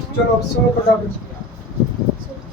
चलो अब सुनो फटाफट।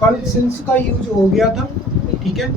कल सिंस का यूज हो गया था, ठीक है।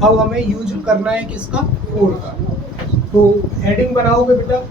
अब हमें यूज करना है किसका, फोर का। तो हेडिंग बनाओगे बेटा,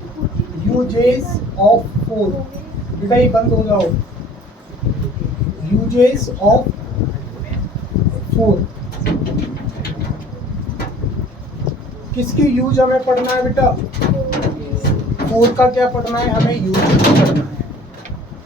यूजेस ऑफ फोर। बेटा ये बंद हो जाओ, यूजेस ऑफ फोर। किसकी यूज हमें पढ़ना है बेटा, फोर का क्या पढ़ना है हमें, यूज पढ़ना है।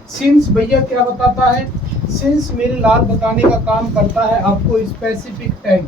सिंस भैया क्या बताता है, सिंस मेरे लाल बताने का काम करता है आपको स्पेसिफिक टाइम।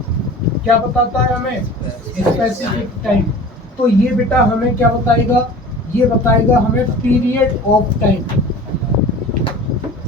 क्या बताता है हमें, स्पेसिफिक टाइम। तो ये बेटा हमें क्या बताएगा, ये बताएगा हमें पीरियड ऑफ टाइम।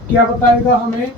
क्या बताएगा हमें,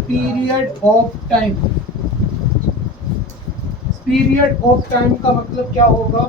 period of time. Period of time का मतलब क्या होगा,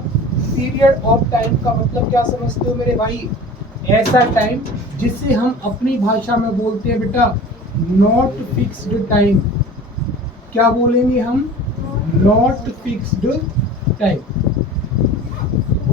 पीरियड ऑफ टाइम का मतलब क्या समझते हो मेरे भाई, ऐसा टाइम जिसे हम अपनी भाषा में बोलते हैं बेटा नॉट फिक्स्ड टाइम। क्या बोलेंगे हम, नॉट फिक्स्ड टाइम।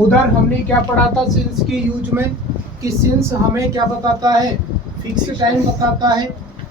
उधर हमने क्या पढ़ा था सिंस के यूज में, कि सिंस हमें क्या बताता है, फिक्स्ड टाइम बताता है,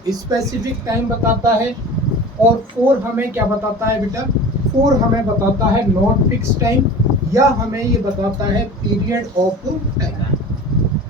स्पेसिफिक टाइम बताता है। और फोर हमें क्या बताता है बेटा, फोर हमें बताता है नॉट फिक्स्ड टाइम, या हमें ये बताता है पीरियड ऑफ टाइम।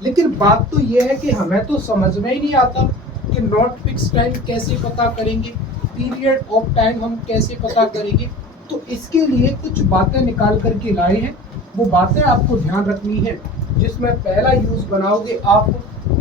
लेकिन बात तो ये है कि हमें तो समझ में ही नहीं आता कि नॉट फिक्स्ड टाइम कैसे पता करेंगे, पीरियड ऑफ टाइम हम कैसे पता करेंगे। तो इसके लिए कुछ बातें निकाल करके लाए हैं, वो बातें आपको ध्यान रखनी है। जिसमें पहला यूज बनाओगे आप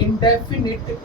इंडेफिनिट।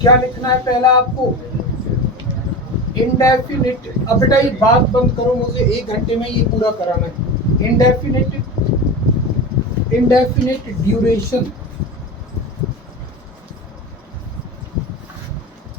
क्या लिखना है पहला आपको, इंडेफिनिट। अब बेटा ये बात बंद करो, मुझे 1 घंटे में ये पूरा कराना है। Indefinite, indefinite duration.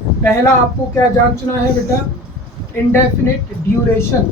पहला आपको क्या जांचना है बेटा, इंडेफिनिट ड्यूरेशन।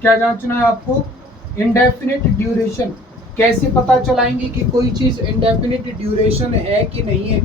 क्या जांचना है आपको, इंडेफिनिट ड्यूरेशन। कैसे पता चलाएंगे कि कोई चीज इंडेफिनिट ड्यूरेशन है कि नहीं है।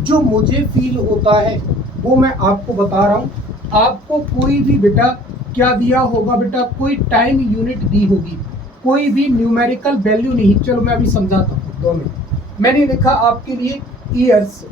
जो मुझे फील होता है वो मैं आपको बता रहा हूँ। आपको कोई भी बेटा क्या दिया होगा बेटा, कोई टाइम यूनिट दी होगी, कोई भी न्यूमेरिकल वैल्यू नहीं। चलो मैं अभी समझाता हूँ, 2 मिनट। मैंने लिखा आपके लिए ईयर्स।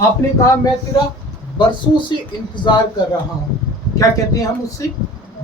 आपने कहा मैं तेरा बरसों से इंतजार कर रहा हूँ। क्या कहते हैं हम उससे,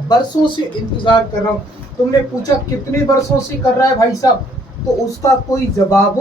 बरसों से इंतजार कर रहा हूँ। तुमने पूछा कितने बरसों से कर रहा है भाई साहब, तो उसका कोई जवाब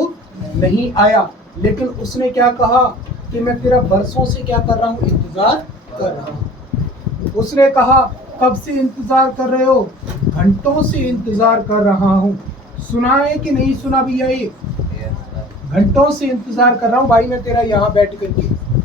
नहीं आया। लेकिन उसने क्या कहा कि मैं तेरा बरसों से क्या कर रहा हूँ, इंतजार कर रहा हूँ। उसने कहा कब से इंतजार कर रहे हो, घंटों से इंतजार कर रहा हूँ। सुना है कि नहीं सुना भैया, ये घंटों से इंतजार कर रहा हूँ भाई मैं तेरा यहाँ बैठ करके।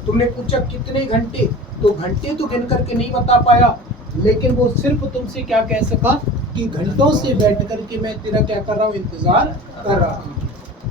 तुमने पूछा कितने घंटे, तो घंटे तो गिन करके नहीं बता पाया, लेकिन वो सिर्फ तुमसे क्या कह सका कि घंटों से बैठ करके मैं तेरा क्या कर रहा हूँ, इंतजार कर रहा हूँ।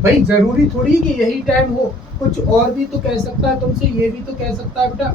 भाई जरूरी थोड़ी कि यही टाइम हो, कुछ और भी तो कह सकता है तुमसे, ये भी तो कह सकता है बेटा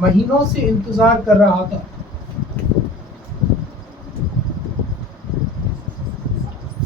महीनों से इंतजार कर रहा था।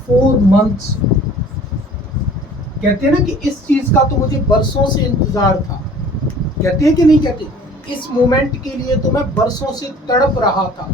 4 months। कहते हैं ना कि इस चीज का तो मुझे बरसों से इंतजार था। कहते हैं कि नहीं कहते, इस मोमेंट के लिए तो मैं बरसों से तड़प रहा था।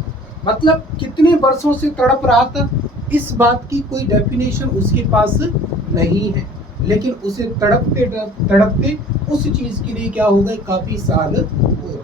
मतलब कितने बरसों से तड़प रहा था, इस बात की कोई डेफिनेशन उसके पास नहीं है। लेकिन उसे तड़पते तड़पते उस चीज के लिए क्या हो गए, काफी साल हो गए।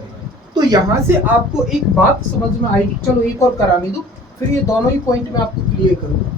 तो यहाँ से आपको एक बात समझ में आएगी। चलो एक और कराने दो, फिर ये दोनों ही पॉइंट मैं आपको क्लियर करूंगा।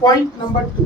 पॉइंट नंबर 2,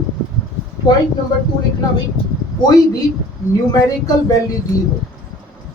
पॉइंट नंबर 2 लिखना भाई, कोई भी न्यूमेरिकल वैल्यू दी हो।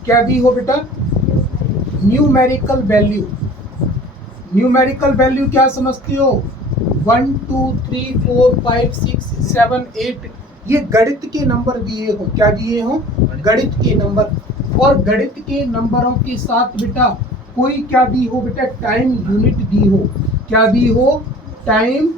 क्या दी हो बेटा, न्यूमेरिकल वैल्यू। न्यूमेरिकल वैल्यू क्या समझती हो, 1 2 3 4 5 6 7 8, ये गणित के नंबर दिए हो। क्या दिए हो, गणित के नंबर। और गणित के नंबरों के साथ बेटा कोई क्या दी हो बेटा, टाइम यूनिट दी हो। क्या दी हो, टाइम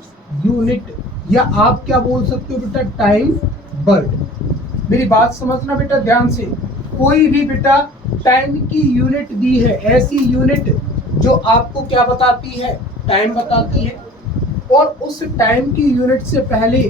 यूनिट, या आप क्या बोल सकते हो बेटा, टाइम वर्ड। मेरी बात समझना बेटा ध्यान से। कोई भी बेटा टाइम की यूनिट दी है, ऐसी यूनिट जो आपको क्या बताती है, टाइम बताती है। और उस टाइम की यूनिट से पहले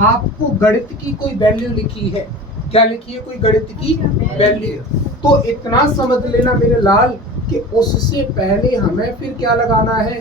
आपको गणित की कोई वैल्यू लिखी है। क्या लिखी है, कोई गणित की वैल्यू। तो इतना समझ लेना मेरे लाल कि उससे पहले हमें फिर क्या लगाना है,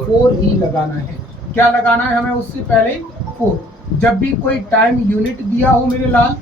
4 ही लगाना है। क्या लगाना है हमें उससे पहले 4। जब भी कोई टाइम यूनिट दिया हो मेरे लाल,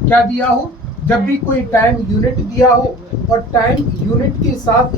क्या दिया हो, जब भी कोई टाइम यूनिट दिया हो और टाइम यूनिट के साथ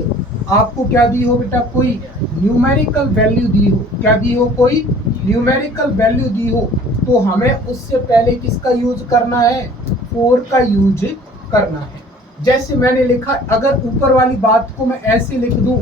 आपको क्या दी हो बेटा, कोई न्यूमेरिकल वैल्यू दी हो, क्या दी हो, कोई न्यूमेरिकल वैल्यू दी हो, तो हमें उससे पहले किसका यूज करना है, 4 का यूज करना है। जैसे मैंने लिखा, अगर ऊपर वाली बात को मैं ऐसे लिख दूं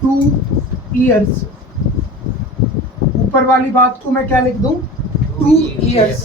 2 ईयर्स, ऊपर वाली बात को मैं क्या लिख दूं 2 ईयर्स,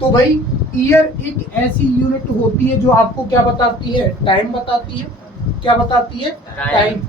तो भाई ईयर एक ऐसी यूनिट होती है जो आपको क्या बताती है, टाइम बताती है। क्या बताती है, टाइम।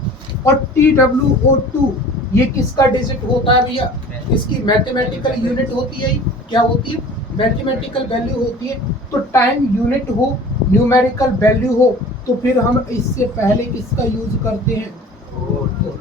और TWO2 ये किसका डिजिट होता है भैया, इसकी मैथमेटिकल यूनिट होती है। क्या होती है, मैथमेटिकल वैल्यू होती है। तो टाइम यूनिट हो, न्यूमेरिकल वैल्यू हो, तो फिर हम इससे पहले किसका यूज करते हैं, 4।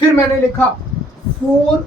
फिर मैंने लिखा 4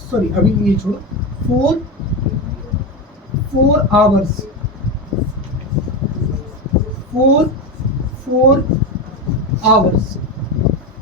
सॉरी अभी ये छोड़ो, 4 आवर्स, 4 आवर्स।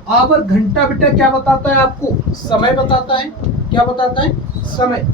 आवर घंटा बेटा क्या बताता है आपको, समय बताता है। क्या बताता है, समय।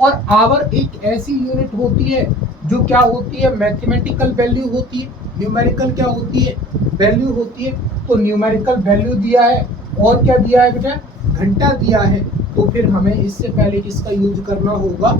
और आवर एक ऐसी यूनिट होती है जो क्या होती है, मैथमेटिकल वैल्यू होती है। न्यूमेरिकल क्या होती है, वैल्यू होती है। तो न्यूमेरिकल वैल्यू दिया है और क्या दिया है बेटा, घंटा दिया है। तो फिर हमें इससे पहले किसका यूज करना होगा,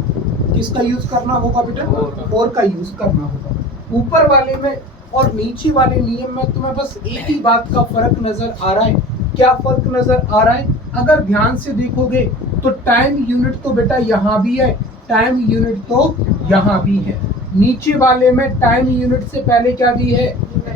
किसका यूज करना होगा बेटा, 4 का यूज करना होगा। ऊपर वाले में और नीचे वाले नियम में तुम्हें बस एक ही बात का फर्क नजर आ रहा है। क्या फर्क नजर आ रहा है, अगर ध्यान से देखोगे तो टाइम यूनिट तो बेटा यहाँ भी है, टाइम यूनिट तो यहाँ भी है। नीचे वाले में टाइम यूनिट से पहले क्या दी है,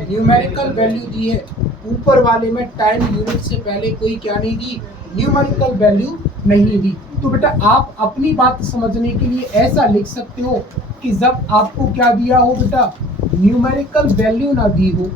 न्यूमेरिकल वैल्यू दी है। ऊपर वाले में टाइम यूनिट से पहले कोई क्या नहीं दी, न्यूमेरिकल वैल्यू नहीं दी। तो बेटा आप अपनी बात समझने के लिए ऐसा लिख सकते हो कि जब आपको क्या दिया हो बेटा, न्यूमेरिकल वैल्यू ना दी हो,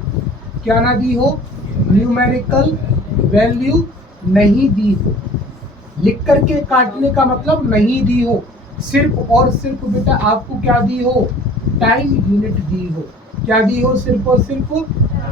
क्या ना दी हो, न्यूमेरिकल वैल्यू नहीं दी हो, लिख करके काटने का मतलब नहीं दी हो, सिर्फ और सिर्फ बेटा आपको क्या दी हो, टाइम यूनिट दी हो। क्या दी हो, सिर्फ और सिर्फ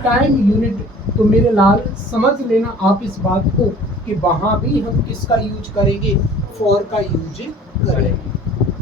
टाइम यूनिट। तो मेरे लाल समझ लेना आप इस बात को कि वहां भी हम किसका यूज करेंगे, 4 का यूज करेंगे।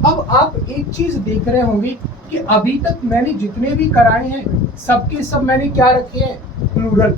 अब आप एक चीज देख रहे होंगे कि अभी तक मैंने जितने भी कराए हैं सबके सब मैंने क्या रखे हैं, प्लूरल।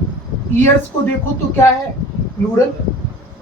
ईयर्स को देखो तो क्या है, प्लूरल।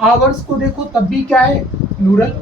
आवर्स को देखो तब भी क्या है, प्लूरल।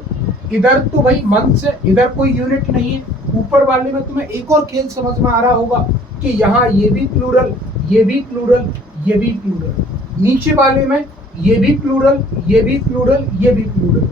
इधर तो भाई मंथ्स है, इधर कोई यूनिट नहीं है। ऊपर वाले में तुम्हें एक और खेल समझ में आ रहा होगा कि यहाँ ये भी प्लूरल, ये भी प्लूरल, ये भी प्लूरल। नीचे वाले में ये भी प्लूरल, ये भी प्लूरल, ये भी प्लूरल।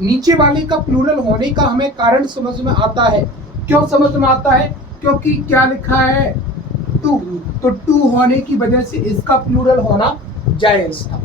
नीचे वाले का प्लूरल होने का हमें कारण समझ में आता है। क्यों समझ में आता है, क्योंकि क्या लिखा है, 2। तो 2 होने की वजह से इसका प्लूरल होना जायज था।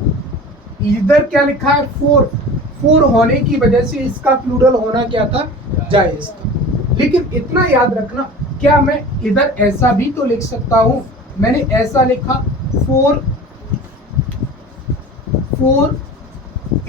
इधर क्या लिखा है, 4 होने की वजह से इसका प्लूरल होना क्या था, जायज था। लेकिन इतना याद रखना, क्या मैं इधर ऐसा भी तो लिख सकता हूं, मैंने ऐसा लिखा 4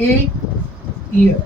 ए ईयर,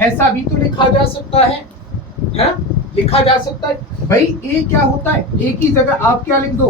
ऐसा भी तो लिखा जा सकता है, लिखा जा सकता है। भाई ए क्या होता है, ए की जगह आप क्या लिख दो,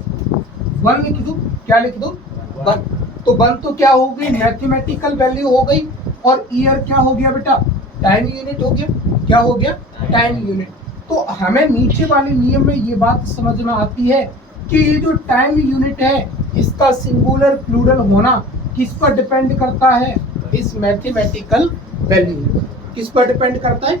1 लिख दो। क्या लिख दो, 1। तो 1 तो क्या हो गई, मैथमेटिकल वैल्यू हो गई। और ईयर क्या हो गया बेटा, टाइम यूनिट हो गया। क्या हो गया, टाइम यूनिट। तो हमें नीचे वाले नियम में ये बात समझ में आती है कि ये जो टाइम यूनिट है इसका सिंगुलर प्लूरल होना किस पर डिपेंड करता है, इस मैथमेटिकल वैल्यू। किस पर डिपेंड करता है,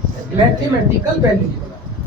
मैथमेटिकल वैल्यू।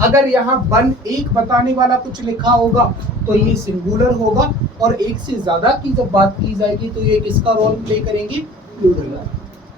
अगर यहाँ 1 एक बताने वाला कुछ लिखा होगा तो ये सिंगुलर होगा, और एक से ज्यादा की जब बात की जाएगी तो ये किसका रोल प्ले करेंगे, प्लूरल।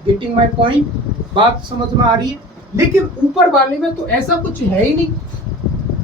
गेटिंग माय पॉइंट, बात समझ में आ रही है। लेकिन ऊपर वाले में तो ऐसा कुछ है ही नहीं,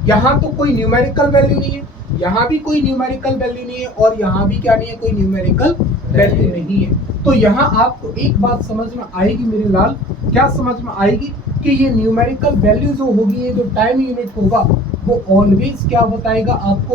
यहाँ तो कोई न्यूमेरिकल वैल्यू नहीं है, यहाँ भी कोई न्यूमेरिकल वैल्यू नहीं है, और यहाँ भी क्या नहीं है, कोई न्यूमेरिकल वैल्यू नहीं है। तो यहाँ आपको एक बात समझ में आएगी मेरे लाल, क्या समझ में आएगी कि ये न्यूमेरिकल वैल्यू जो होगी, ये जो टाइम यूनिट होगा वो ऑलवेज क्या बताएगा आपको,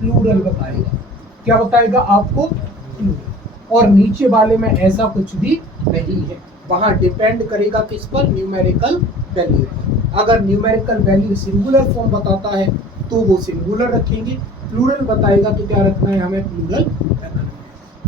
प्लूरल बताएगा। क्या बताएगा आपको, प्लूरल। और नीचे वाले में ऐसा कुछ भी नहीं है, वहां डिपेंड करेगा किस पर, न्यूमेरिकल वैल्यू। अगर न्यूमेरिकल वैल्यू सिंगुलर फॉर्म बताता है तो वो सिंगुलर रखेंगे, प्लूरल बताएगा तो क्या रखना है हमें, प्लूरल रखना है।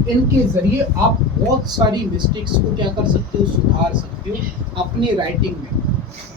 इनके जरिए आप बहुत सारी मिस्टेक्स को क्या कर सकते हो, सुधार सकते हो अपनी राइटिंग में।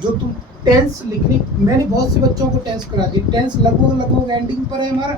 जो तुम टेंस लिखने, मैंने बहुत से बच्चों को टेंस करा दी, टेंस लगभग एंडिंग पर है हमारा,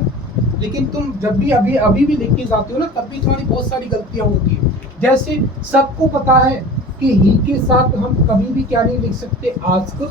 लेकिन तुम जब भी अभी भी लिख के जाते हो ना, तब भी तुम्हारी बहुत सारी गलतियां होती है। जैसे सबको पता है कि ही के साथ हम कभी भी क्या नहीं लिख सकते, आस्क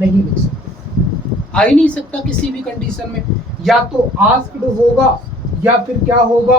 नहीं लिख सकते, आ ही नहीं सकता किसी भी कंडीशन में। या तो आस्क्ड होगा या फिर क्या होगा,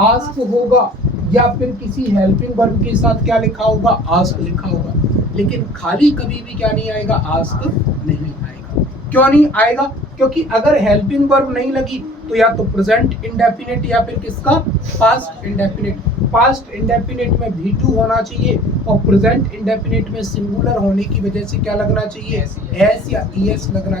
आस्क होगा, या फिर किसी हेल्पिंग वर्ब के साथ क्या लिखा होगा, आस्क लिखा होगा। लेकिन खाली कभी भी क्या नहीं आएगा, आस्क नहीं आएगा। क्यों नहीं आएगा? क्योंकि अगर हेल्पिंग वर्ब नहीं लगी तो या तो प्रेजेंट इंडेफिनिट या फिर किसका, पास्ट इंडेफिनिट। पास्ट इंडेफिनिट में V2 होना चाहिए और प्रेजेंट इंडेफिनिट में सिंगुलर होने की वजह से क्या लगना चाहिए, एस या ईएस लगना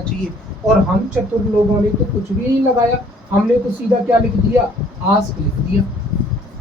चाहिए। और हम चतुर लोगों ने तो कुछ भी नहीं लगाया, हमने तो सीधा क्या लिख दिया, आस्क लिख दिया।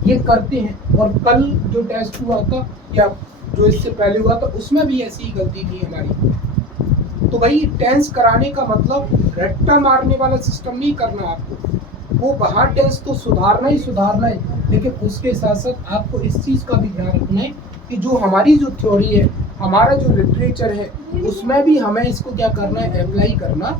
ये करते हैं। और कल जो टेस्ट हुआ था या जो इससे पहले हुआ था उसमें भी ऐसी ही गलती थी हमारी। तो भाई टेंस कराने का मतलब रट्टा मारने वाला सिस्टम नहीं करना आपको, वो बाहर टेंस तो सुधारना ही सुधारना है, लेकिन उसके साथ साथ आपको इस चीज़ का भी ध्यान रखना है कि जो हमारी जो थ्योरी है, हमारा जो लिटरेचर है, उसमें भी हमें इसको क्या करना है, अप्लाई करना।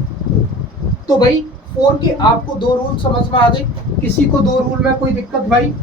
तो भाई 4 के आपको 2 रूल समझ में आ गए, किसी को 2 रूल में कोई दिक्कत भाई?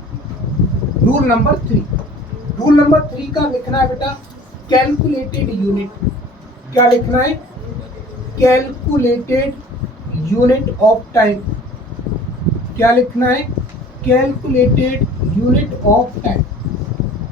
रूल नंबर 3, रूल नंबर 3 का लिखना है बेटा कैलकुलेटेड यूनिट। क्या लिखना है? Calculated unit of time. क्या लिखना है? Calculated unit of time.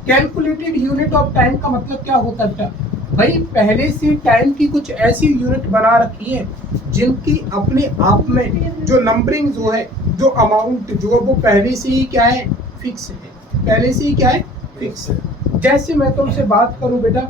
Calculated unit of time का मतलब क्या होता है? भाई पहले से टाइम की कुछ ऐसी यूनिट बना रखी है जिनकी अपने आप में जो नंबरिंग जो है, जो अमाउंट जो है, वो पहले से ही क्या है, फिक्स है। पहले से ही क्या है, फिक्स है। जैसे मैं तुमसे बात करूं बेटा,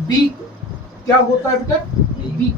वीक क्या होता है बेटा, वीक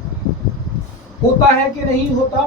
होता है कि नहीं होता?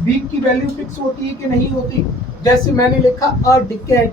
वीक की वैल्यू फिक्स होती है कि नहीं होती? जैसे मैंने लिखा अ डिकेड,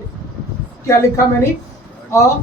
क्या लिखा मैंने, अ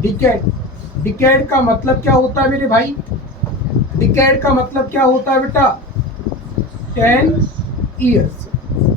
डिकेड। डिकेड का मतलब क्या होता है मेरे भाई? डिकेड का मतलब क्या होता है बेटा? 10 ईयर्स,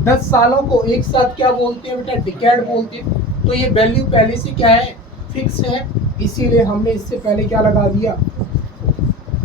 10 सालों को एक साथ क्या बोलते हैं बेटा, डिकेड बोलते हैं। तो ये वैल्यू पहले से क्या है, फिक्स है, इसीलिए हमने इससे पहले क्या लगा दिया।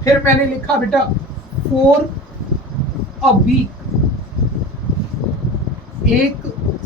फिर मैंने लिखा बेटा फॉर अ वीक, एक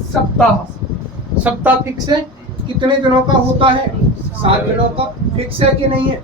सप्ताह। सप्ताह फिक्स है, कितने दिनों का होता है, 7 दिनों का। फिक्स है कि नहीं है?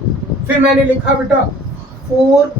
फिर मैंने लिखा बेटा for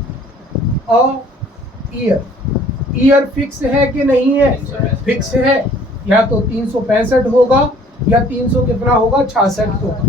a year. Year fix है कि नहीं है? फिक्स है, या तो 365 होगा या 300 कितना होगा, 66 होगा।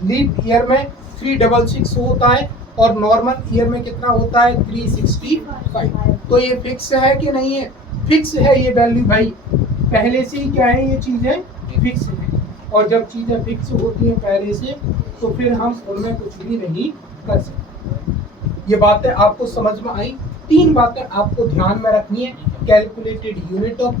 लीप ईयर में 366 होता है और नॉर्मल ईयर में कितना होता है, 365। तो ये फिक्स है कि नहीं है? फिक्स है ये वैल्यू भाई, पहले से ही क्या है, ये चीज़ें फिक्स है। और जब चीज़ें फिक्स होती हैं पहले से, तो फिर हम उनमें कुछ भी नहीं कर सकते। ये बातें आपको समझ में आई? 3 बातें आपको ध्यान में रखनी है, कैलकुलेटेड यूनिट ऑफ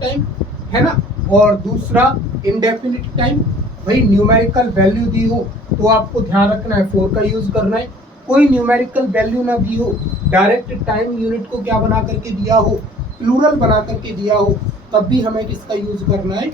टाइम है ना, और दूसरा इंडेफिनिट टाइम। भाई न्यूमेरिकल वैल्यू दी हो तो आपको ध्यान रखना है 4 का यूज करना है। कोई न्यूमेरिकल वैल्यू ना दी हो, डायरेक्ट टाइम यूनिट को क्या बना करके दिया हो, प्लूरल बना करके दिया हो, तब भी हमें किसका यूज करना है,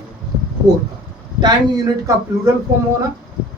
4 का। टाइम यूनिट का प्लूरल फॉर्म होना,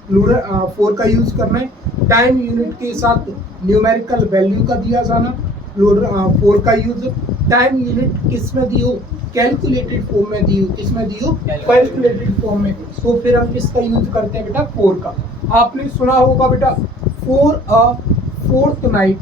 प्लूरल 4 का यूज करना है। टाइम यूनिट के साथ न्यूमेरिकल वैल्यू का दिया जाना, 4 का यूज। टाइम यूनिट किस में दी हो, कैलकुलेटेड फॉर्म में दी हो, किस में दी हो, कैलकुलेटेड फॉर्म में, तो फिर हम किसका यूज करते हैं बेटा, 4 का। आपने सुना होगा बेटा for a fourth night.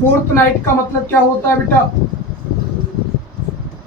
Fourth night का मतलब क्या होता है बेटा,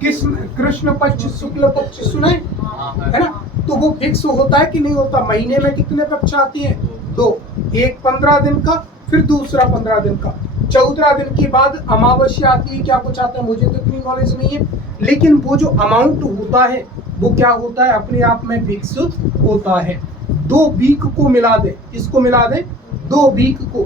किस कृष्ण पक्ष शुक्ल पक्ष सुना है ना? तो वो फिक्स होता है कि नहीं होता? महीने में कितने पक्ष आते हैं, 2, एक 15 दिन का, फिर दूसरा 15 दिन का। 14 दिन के बाद अमावस्या आती है, क्या कुछ आता है मुझे तो इतनी नॉलेज नहीं है, लेकिन वो जो अमाउंट होता है वो क्या होता है, अपने आप में फिक्स होता है। 2 वीक को मिला दे, इसको मिला दे 2 वीक को,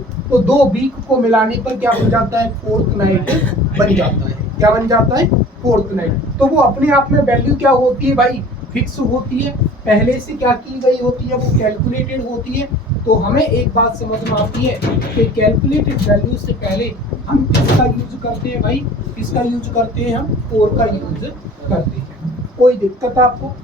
तो 2 वीक को मिलाने पर क्या बन जाता है, फोर्थ नाइट बन जाता है। क्या बन जाता है, फोर्थ नाइट। तो वो अपने आप में वैल्यू क्या होती है भाई, फिक्स होती है, पहले से क्या की गई होती है, वो कैलकुलेटेड होती है। तो हमें एक बात समझ में आती है कि कैलकुलेटेड वैल्यू से पहले हम किसका यूज करते हैं भाई, किसका यूज करते हैं हम, 4 का यूज करते हैं। कोई दिक्कत आपको?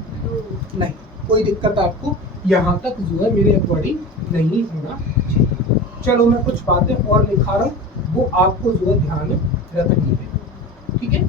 नहीं, कोई दिक्कत आपको यहाँ तक जो है मेरे अकॉर्डिंग नहीं होना चाहिए। चलो मैं कुछ बातें और लिखा रहा हूँ, वो आपको जो है ध्यान रखनी है, ठीक है।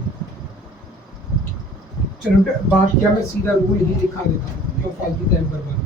चलो बात क्या, मैं सीधा रूल ही लिखा देता हूँ, क्यों फालतू टाइम बर्बाद।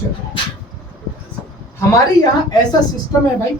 चलो हमारे यहाँ ऐसा सिस्टम है भाई,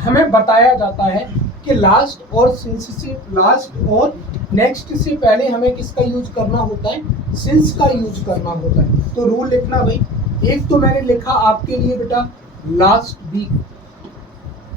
हमें बताया जाता है कि लास्ट और सिंस से, लास्ट और नेक्स्ट से पहले हमें किसका यूज करना होता है, सिंस का यूज करना होता है। तो रूल लिखना भाई, एक तो मैंने लिखा आपके लिए बेटा लास्ट वीक,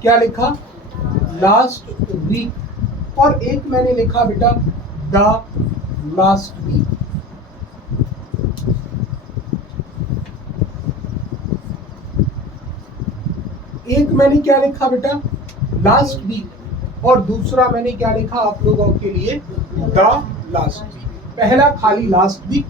क्या लिखा, लास्ट वीक, और एक मैंने लिखा बेटा द लास्ट वीक। एक मैंने क्या लिखा बेटा लास्ट वीक, और दूसरा मैंने क्या लिखा आप लोगों के लिए द लास्ट वीक। पहला खाली लास्ट वीक,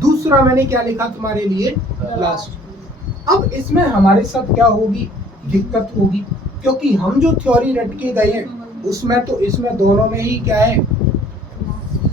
दूसरा मैंने क्या लिखा तुम्हारे लिए लास्ट। अब इसमें हमारे साथ क्या होगी, दिक्कत होगी, क्योंकि हम जो थ्योरी रट के गए हैं उसमें तो इसमें दोनों में ही क्या है,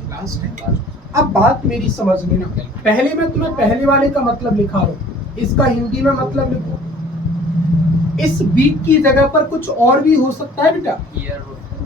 लास्ट है। अब बात मेरी समझ में ना, पहले मैं तुम्हें पहले वाले का मतलब लिखा रहा हूं, इसका हिंदी में मतलब लिखो। इस वीक की जगह पर कुछ और भी हो सकता है बेटा,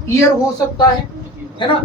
ईयर हो सकता है ना,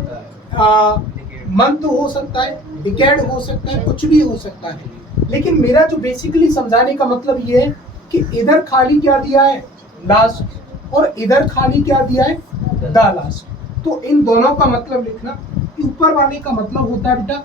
मंथ हो सकता है, डिकेड हो सकता है, कुछ भी हो सकता है। लेकिन मेरा जो बेसिकली समझाने का मतलब ये है कि इधर खाली क्या दिया है, लास्ट, और इधर खाली क्या दिया है, द लास्ट। तो इन दोनों का मतलब लिखना। ऊपर वाले का मतलब होता है बेटा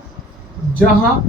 जहां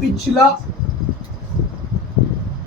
पिछला,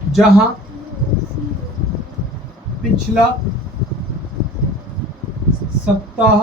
जहां पिछला सप्ताह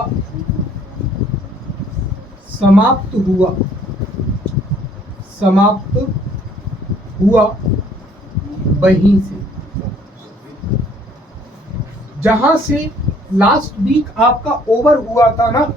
समाप्त हुआ, समाप्त हुआ वहीं से, जहां से लास्ट वीक आपका ओवर हुआ था ना,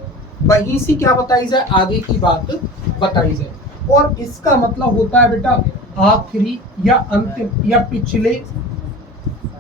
वहीं से क्या बताई जाए, आगे की बात बताई जाए। और इसका मतलब होता है बेटा आखिरी या अंतिम या पिछले।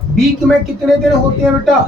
वीक में कितने दिन होते हैं बेटा,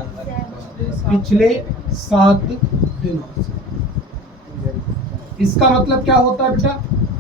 पिछले 7 दिनों से। इसका मतलब क्या होता है बेटा,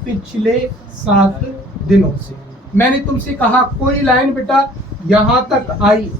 पिछले 7 दिनों से। मैंने तुमसे कहा कोई लाइन बेटा यहां तक आई,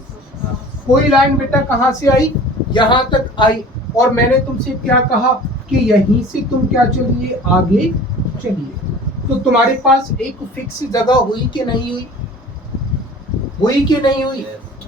कोई लाइन बेटा कहां से आई, यहां तक आई, और मैंने तुमसे क्या कहा कि यहीं से तुम क्या चलिए, आगे चलिए। तो तुम्हारे पास एक फिक्स जगह हुई कि नहीं हुई, हुई कि नहीं हुई,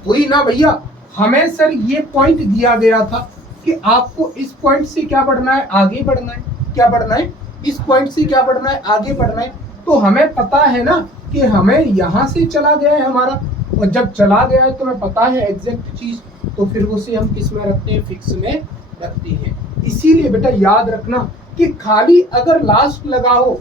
हुई ना भैया। हमें सर ये पॉइंट दिया गया था कि आपको इस पॉइंट से क्या बढ़ना है, आगे बढ़ना है, क्या बढ़ना है, इस पॉइंट से क्या बढ़ना है, आगे बढ़ना है। तो हमें पता है ना कि हमें यहां से चला गया है हमारा, और जब चला गया है तो हमें पता है एग्जैक्ट चीज, तो फिर उसे हम किस में रखते हैं, फिक्स में रखते हैं। इसीलिए बेटा याद रखना कि खाली अगर लास्ट लगा हो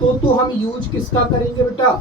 तो हम यूज किसका करेंगे बेटा,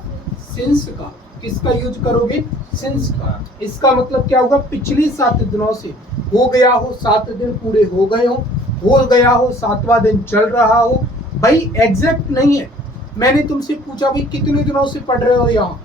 सिंस का। किसका यूज करोगे, सिंस का। इसका मतलब क्या होगा, पिछले 7 दिनों से हो गया हो, 7 दिन पूरे हो गए हो गया हो, 7वां दिन चल रहा हो। भाई एग्जैक्ट नहीं है, मैंने तुमसे पूछा भाई कितने दिनों से पढ़ रहे हो यहाँ,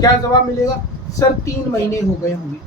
क्या जवाब मिलेगा, सर 3 महीने हो गए होंगे,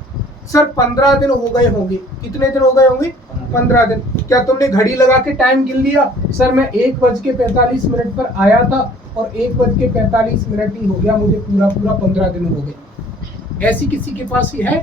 सर 15 दिन हो गए होंगे। कितने दिन हो गए होंगे, 15 दिन। क्या तुमने घड़ी लगा के टाइम गिन लिया, सर मैं 1:45 पर आया था और 1:45 ही हो गया, मुझे पूरा 15 दिन हो गए। ऐसी किसी के पास ही है,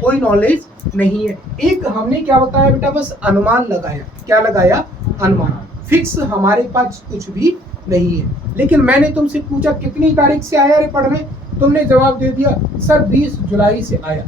कोई नॉलेज नहीं है। एक हमने क्या बताया बेटा, बस अनुमान लगाया। क्या लगाया, अनुमान। फिक्स हमारे पास कुछ भी नहीं है। लेकिन मैंने तुमसे पूछा कितनी तारीख से आया रे पढ़ने, तुमने जवाब दे दिया सर 20 जुलाई से आया।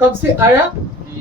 कब से आया,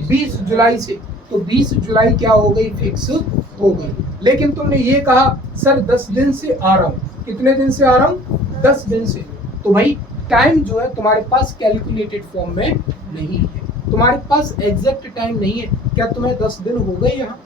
20 जुलाई से। तो 20 जुलाई क्या हो गई, फिक्स हो गई। लेकिन तुमने ये कहा सर 10 दिन से आ रहा हूँ। कितने दिन से आ रहा हूँ, 10 दिन से। तो भाई टाइम जो है तुम्हारे पास कैलकुलेटेड फॉर्म में नहीं है, तुम्हारे पास एग्जैक्ट टाइम नहीं है। क्या तुम्हें 10 दिन हो गए यहाँ,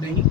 नहीं।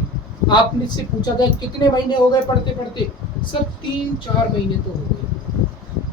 आपने से पूछा गया कितने महीने हो गए पढ़ते पढ़ते, सर 3-4 महीने तो हो गए।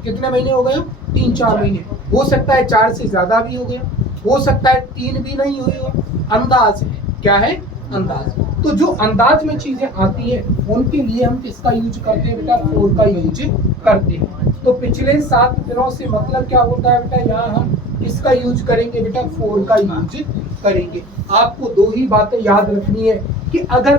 कितने महीने हो गए, 3-4 महीने। हो सकता है 4 से ज्यादा भी हो गया, हो सकता है 3 भी नहीं हुई हो। अंदाज है, क्या है, अंदाज। तो जो अंदाज में चीजें आती है उनके लिए हम किसका यूज करते हैं बेटा, 4 का यूज करते हैं। तो पिछले 7 दिनों से मतलब क्या होता है बेटा, यहाँ हम किसका यूज करेंगे बेटा, 4 का यूज करेंगे। आपको 2 ही बातें याद रखनी है कि अगर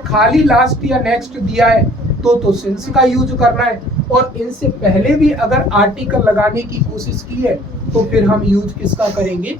खाली लास्ट या नेक्स्ट दिया है तो सिंस का यूज करना है, और इनसे पहले भी अगर आर्टिकल लगाने की कोशिश की है तो फिर हम यूज किसका करेंगे,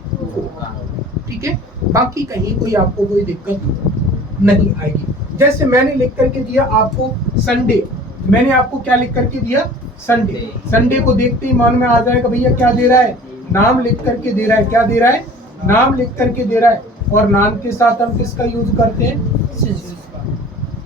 ठीक है। बाकी कहीं कोई आपको कोई दिक्कत नहीं आएगी। जैसे मैंने लिख करके दिया आपको संडे, मैंने आपको क्या लिख करके दिया, संडे। संडे को देखते ही मन में आ जाएगा भैया क्या दे रहा है, नाम लिख करके दे रहा है, क्या दे रहा है, नाम लिख करके दे रहा है, और नाम के साथ हम किसका यूज करते हैं, सिंस का,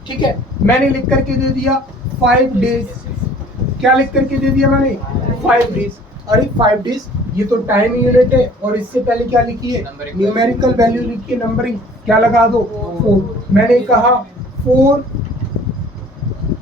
ठीक है। मैंने लिख करके दे दिया 5 डेज, क्या लिख करके दे दिया मैंने, 5 डेज। अरे 5 डेज ये तो टाइम यूनिट है, और इससे पहले क्या लिखिए, न्यूमेरिकल वैल्यू लिखिए, नंबरिंग क्या लगा दो, 4। मैंने कहा 4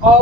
अ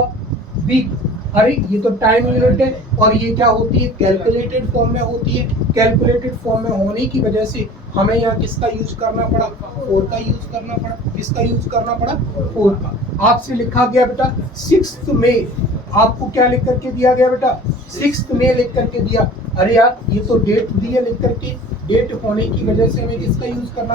वीक, अरे ये तो टाइम यूनिट है, और ये क्या होती है, कैलकुलेटेड फॉर्म में होती है। कैलकुलेटेड फॉर्म में होने की वजह से हमें यहाँ किसका यूज करना पड़ा, 4 का यूज करना पड़ा। किसका यूज करना पड़ा, 4 का। आपसे लिखा गया बेटा 6 मई, आपको क्या लिख करके दिया गया बेटा, 6 मई लिख करके दिया। अरे यार ये तो डेट दी है लिख करके, डेट होने की वजह से हमें किसका यूज करना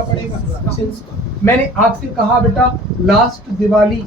पड़ेगा, सिंस का। मैंने आपसे कहा बेटा लास्ट दिवाली,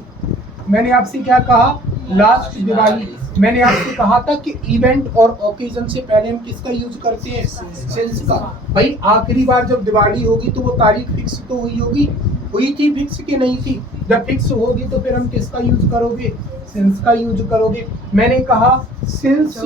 मैंने आपसे क्या कहा, लास्ट दिवाली। मैंने आपसे कहा था कि इवेंट और ओकेजन से पहले हम किसका यूज करते हैं, सिंस का। भाई आखिरी बार जब दिवाली होगी तो वो तारीख फिक्स तो हुई होगी, हुई थी फिक्स की नहीं थी, जब फिक्स होगी तो फिर हम किसका यूज करोगे, सिंस का यूज करोगे। मैंने कहा सिंस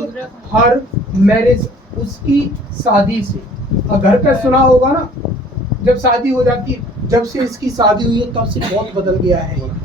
हर मैरिज, उसकी शादी से। घर पे सुना होगा ना, जब शादी हो जाती है, जब से इसकी शादी हुई है तब से बहुत बदल गया है।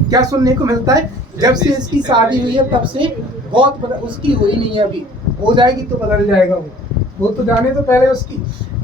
क्या सुनने को मिलता है, जब से इसकी शादी हुई है तब से बहुत बदल, उसकी हुई नहीं है अभी, हो जाएगी तो बदल जाएगा वो तो जाने तो पहले उसकी,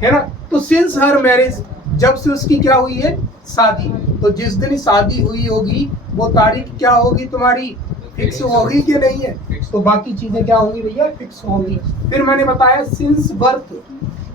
है ना। तो सिंस हर मैरिज, जब से उसकी क्या हुई है, शादी, तो जिस दिन शादी हुई होगी वो तारीख क्या होगी तुम्हारी, फिक्स होगी कि नहीं है, तो बाकी चीजें क्या होंगी भैया, फिक्स होंगी। फिर मैंने बताया सिंस बर्थ,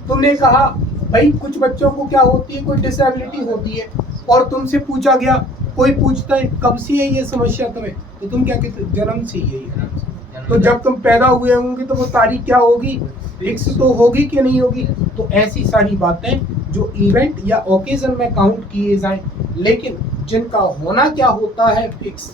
तुमने कहा भाई कुछ बच्चों को क्या होती है, कोई डिसेबिलिटी होती है, और तुमसे पूछा गया, कोई पूछता है कब से है ये समस्या तुम्हें, तो तुम क्या कहते, जन्म से ही है। तो जब तुम पैदा हुए होंगे तो वो तारीख क्या होगी, फिक्स तो होगी कि नहीं होगी। तो ऐसी सारी बातें जो इवेंट या ओकेजन में काउंट किए जाएं, लेकिन जिनका होना क्या होता है, फिक्स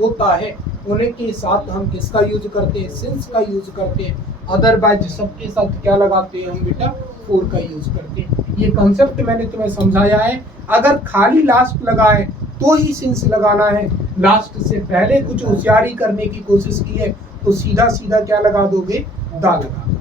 होता है, उन्हीं के साथ हम किसका यूज करते हैं, सिंस का यूज करते हैं। अदरवाइज सबके साथ क्या लगाते हैं हम बेटा, 4 का यूज करते हैं। ये कॉन्सेप्ट मैंने तुम्हें समझाया है। अगर खाली लास्ट लगा है तो ही सिंस लगाना है, लास्ट से पहले कुछ होशियारी करने की कोशिश की है तो सीधा सीधा क्या लगा दोगे, दा लगा दो,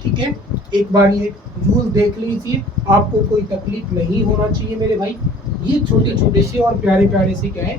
ठीक है। एक बार ये रूल देख लीजिए, आपको कोई तकलीफ नहीं होना चाहिए मेरे भाई। ये छोटे छोटे से और प्यारे प्यारे से क्या है,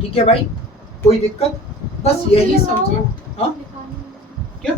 ठीक है भाई, कोई दिक्कत, बस यही समझो। हाँ क्या,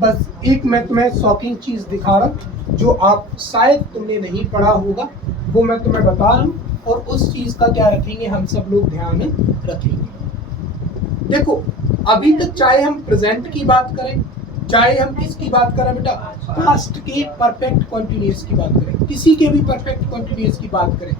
बस एक मैं तुम्हें शॉकिंग चीज दिखा रहा हूँ जो आप शायद तुमने नहीं पढ़ा होगा, वो मैं तुम्हें बता रहा हूँ, और उस चीज का क्या रखेंगे हम सब लोग ध्यान रखेंगे। देखो अभी तक चाहे हम प्रेजेंट की बात करें, चाहे हम किसकी बात करें बेटा, पास्ट के परफेक्ट कंटिन्यूअस की बात करें, किसी के भी परफेक्ट कंटिन्यूअस की बात करें,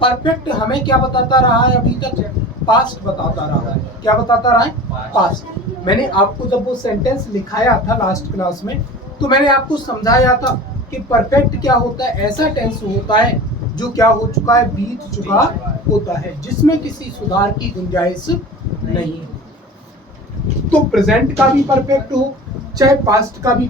परफेक्ट हमें क्या बताता रहा है अभी तक, पास्ट बताता रहा है। क्या बताता रहा है, पास्ट। मैंने आपको जब वो सेंटेंस लिखाया था लास्ट क्लास में, तो मैंने आपको समझाया था कि परफेक्ट क्या होता है, ऐसा टेंस होता है जो क्या हो चुका है, बीत चुका होता है, जिसमें किसी सुधार की गुंजाइश नहीं है। तो प्रेजेंट का भी परफेक्ट हो चाहे पास्ट का भी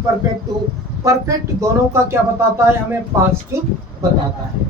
परफेक्ट हो, परफेक्ट दोनों का क्या बताता है, हमें पास्ट बताता है,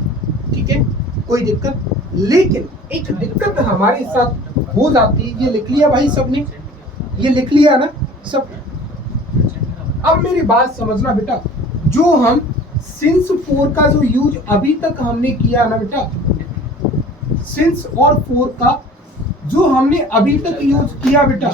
ठीक है, कोई दिक्कत। लेकिन एक दिक्कत हमारे साथ हो जाती है, ये लिख लिया भाई सबने, ये लिख लिया ना सब। अब मेरी बात समझना बेटा, जो हम सिंस 4 का जो यूज अभी तक हमने किया ना बेटा, सिंस और 4 का जो हमने अभी तक यूज किया बेटा,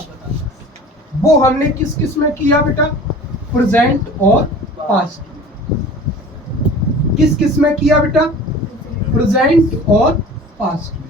वो हमने किस किस में किया बेटा, प्रेजेंट और पास्ट। किस किस में किया बेटा, प्रेजेंट और पास्ट।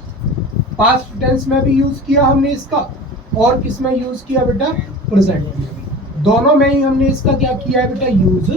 पास्ट टेंस में भी यूज किया हमने इसका, और किस में यूज किया बेटा, प्रेजेंट में भी। दोनों में ही हमने इसका क्या किया है बेटा, यूज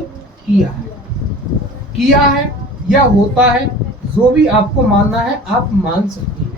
किया है या होता है, जो भी आपको मानना है आप मान सकते हैं।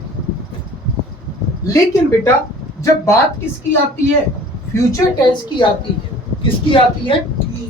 लेकिन बेटा जब बात किसकी आती है, फ्यूचर टेंस की आती है, किसकी आती है,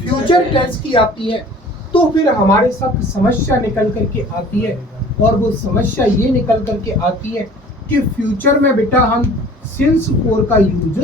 फ्यूचर टेंस की आती है, तो फिर हमारे साथ समस्या निकल करके आती है। और वो समस्या ये निकल करके आती है कि फ्यूचर में बेटा हम सिंस फोर का यूज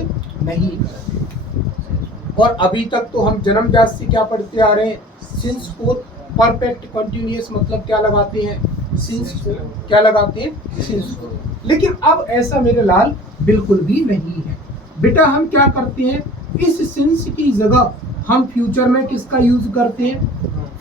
नहीं करेंगे। और अभी तक तो हम जन्मजात से क्या पढ़ते आ रहे हैं, सिंस फोर परफेक्ट कंटिन्यूअस मतलब क्या लगाते हैं, सिंस फोर, क्या लगाते हैं, सिंस फोर। लेकिन अब ऐसा मेरे लाल बिल्कुल भी नहीं है बेटा। हम क्या करते हैं, इस सिंस की जगह हम फ्यूचर में किसका यूज करते हैं,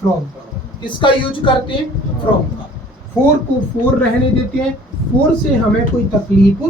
फ्रॉम का। किसका यूज करते हैं, फ्रॉम का। फोर को फोर रहने देते हैं, फोर से हमें कोई तकलीफ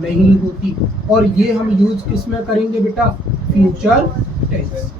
नहीं होती। और ये हम यूज किस में करेंगे बेटा, फ्यूचर टेंस।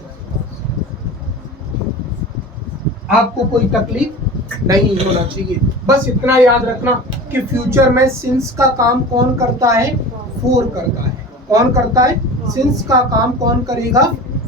आपको कोई तकलीफ नहीं होना चाहिए। बस इतना याद रखना कि फ्यूचर में सिंस का काम कौन करता है, फोर करता है। कौन करता है, सिंस का काम कौन करेगा,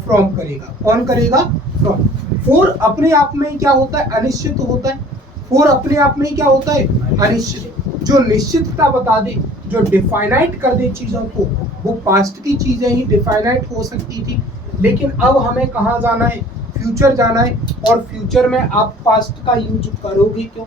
फ्रॉम करेगा। कौन करेगा, फ्रॉम। फोर अपने आप में ही क्या होता है, अनिश्चित होता है। फोर अपने आप में ही क्या होता है, अनिश्चित। जो निश्चितता बता दे, जो डिफाइनाइट कर दे चीजों को, वो पास्ट की चीजें ही डिफाइनाइट हो सकती थी। लेकिन अब हमें कहाँ जाना है, फ्यूचर जाना है। और फ्यूचर में आप पास्ट का यूज करोगे क्यों,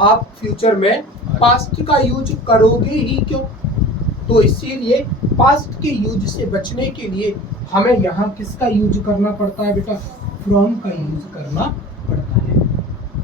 आप फ्यूचर में पास्ट का यूज करोगे ही क्यों। तो इसीलिए पास्ट के यूज से बचने के लिए हमें यहाँ किसका यूज करना पड़ता है बेटा, फ्रॉम का यूज करना पड़ता है।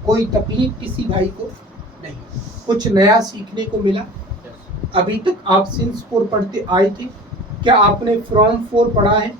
कोई तकलीफ किसी भाई को नहीं, कुछ नया सीखने को मिला। अभी तक आप सिंस फोर पढ़ते आए थे, क्या आपने फ्रॉम फोर पढ़ा है,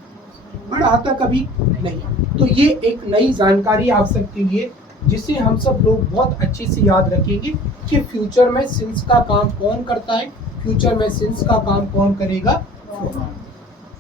पढ़ा था कभी नहीं। तो ये एक नई जानकारी आप सबके लिए, जिसे हम सब लोग बहुत अच्छे से याद रखेंगे कि फ्यूचर में सिंस का काम कौन करता है, फ्यूचर में सिंस का काम कौन करेगा,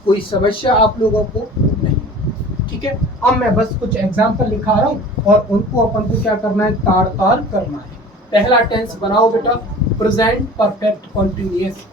कोई समस्या आप लोगों को नहीं। ठीक है, अब मैं बस कुछ एग्जाम्पल लिखा रहा हूँ और उनको अपन को क्या करना है, तार तार करना है। पहला टेंस बनाओ बेटा, प्रेजेंट परफेक्ट कंटिन्यूअस।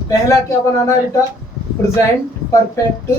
पहला क्या बनाना है बेटा, प्रेजेंट परफेक्ट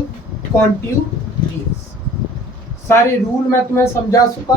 कंटिन्यूअस। सारे रूल मैं तुम्हें समझा चुका,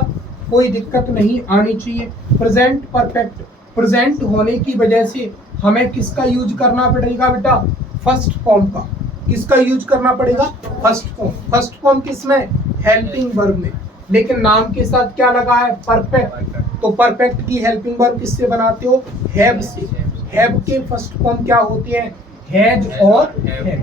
कोई दिक्कत नहीं आनी चाहिए। प्रेजेंट परफेक्ट, प्रेजेंट होने की वजह से हमें किसका यूज करना पड़ेगा बेटा, फर्स्ट फॉर्म का। किसका यूज करना पड़ेगा, फर्स्ट फॉर्म। फर्स्ट फॉर्म किसमें, हेल्पिंग वर्ब में। लेकिन नाम के साथ क्या लगा है, परफेक्ट। तो परफेक्ट की हेल्पिंग वर्ब किससे बनाते हो, हैव से। हैव के फर्स्ट फॉर्म क्या होती है, हैज और हैव।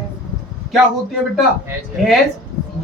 क्या होती है बेटा, हैज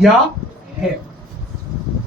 या हैव।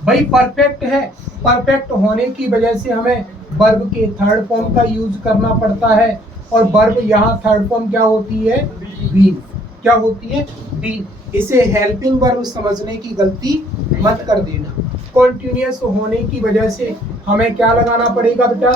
भाई परफेक्ट है, परफेक्ट होने की वजह से हमें वर्ब के थर्ड फॉर्म का यूज करना पड़ता है। और वर्ब यहाँ थर्ड फॉर्म क्या होती है, बीन। क्या होती है, बीन। इसे हेल्पिंग वर्ब समझने की गलती मत कर देना। कॉन्टिन्यूअस होने की वजह से हमें क्या लगाना पड़ेगा बेटा,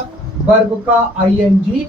वर्ब का आईएनजी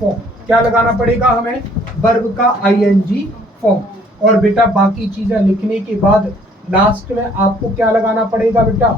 फॉर्म। क्या लगाना पड़ेगा हमें, वर्ब का आईएनजी फॉर्म। और बेटा बाकी चीजें लिखने के बाद लास्ट में आपको क्या लगाना पड़ेगा बेटा,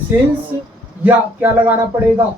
सिंस या क्या लगाना पड़ेगा,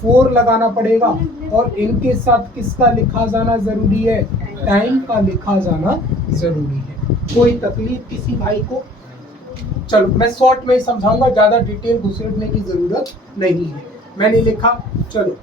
फोर लगाना पड़ेगा। और इनके साथ किसका लिखा जाना जरूरी है, टाइम का लिखा जाना जरूरी है। कोई तकलीफ किसी भाई को, चलो मैं शॉर्ट में ही समझाऊंगा, ज्यादा डिटेल घुसेड़ने की जरूरत नहीं है। मैंने लिखा, चलो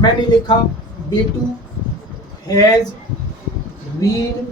मैंने लिखा, Betu has been,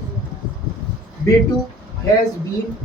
Betu has been,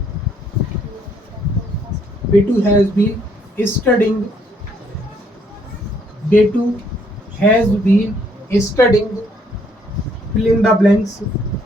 Betu has been studying, Betu has been studying fill in the blanks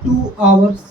2 hours।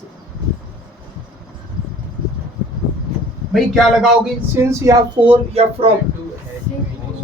भाई क्या लगाओगे, सिंस या फोर या फ्रॉम,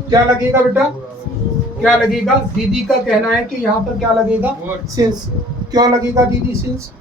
क्या लगेगा बेटा, क्या लगेगा। दीदी का कहना है कि यहाँ पर क्या लगेगा, सिंस। क्यों लगेगा दीदी सिंस,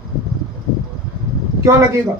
क्यों लगेगा,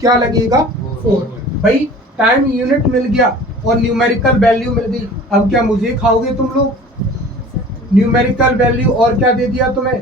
क्या लगेगा, फोर। भाई टाइम यूनिट मिल गया और न्यूमेरिकल वैल्यू मिल गई। अब क्या मुझे खाओगे तुम लोग, न्यूमेरिकल वैल्यू और क्या दे दिया तुम्हें,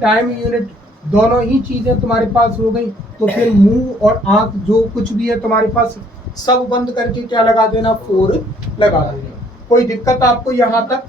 टाइम यूनिट। दोनों ही चीजें तुम्हारे पास हो गई। तो फिर मुंह और आंख जो कुछ भी है तुम्हारे पास सब बंद करके क्या लगा देना, फोर लगा देना। कोई दिक्कत आपको यहाँ तक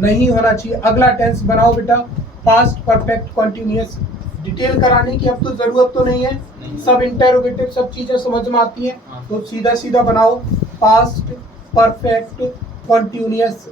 नहीं होना चाहिए। अगला टेंस बनाओ बेटा, पास्ट परफेक्ट कंटिन्यूअस। डिटेल कराने की अब तो जरूरत तो नहीं है, सब इंटेरोगेटिव सब चीजें समझ में आती हैं। तो सीधा सीधा बनाओ, past perfect continuous.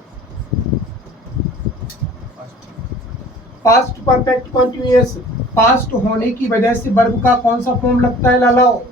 Past perfect continuous, past होने की वजह से वर्ब का कौन सा फॉर्म लगता है लालाओ,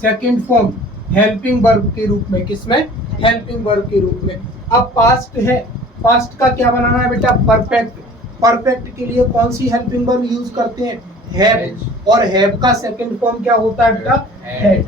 सेकंड फॉर्म हेल्पिंग वर्ब के रूप में, किसमें? हेल्पिंग वर्ब के रूप में। अब पास्ट है, पास्ट का क्या बनाना है बेटा? परफेक्ट। परफेक्ट के लिए कौन सी हेल्पिंग वर्ब यूज करते हैं? हैव। और हैव का सेकंड फॉर्म क्या होता है बेटा? हैड।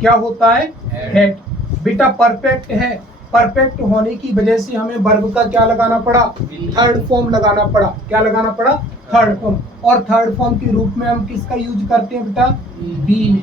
क्या होता है? हैड। बेटा परफेक्ट है, परफेक्ट होने की वजह से हमें वर्ब का क्या लगाना पड़ा? थर्ड फॉर्म लगाना पड़ा। क्या लगाना पड़ा? Third form. और थर्ड फॉर्म के रूप में हम किसका यूज करते हैं बेटा? बीन।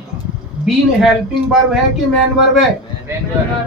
बीन हेल्पिंग वर्ब है कि मैन वर्ब है?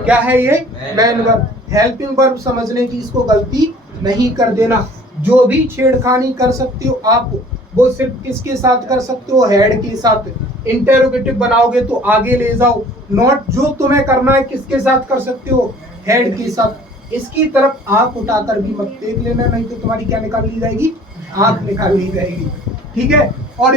क्या है ये? Man verb. हेल्पिंग वर्ब समझने की इसको गलती नहीं कर देना। जो भी छेड़खानी कर सकते हो आप, वो सिर्फ किसके साथ कर सकते हो? हेड के साथ। इंटेरोगेटिव बनाओगे तो आगे ले जाओ, नॉट जो तुम्हें करना है किसके साथ कर सकते हो? हेड के साथ। इसकी तरफ आंख उठाकर भी मत देख लेना, नहीं तो तुम्हारी क्या निकाल ली जाएगी? आंख निकाल ली जाएगी। ठीक है। और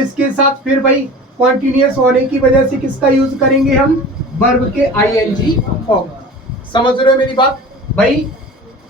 इसके साथ फिर भाई कॉन्टिन्यूअस होने की वजह से किसका यूज करेंगे हम? वर्ब के आईएनजी फॉर्म। समझ रहे हो मेरी बात? भाई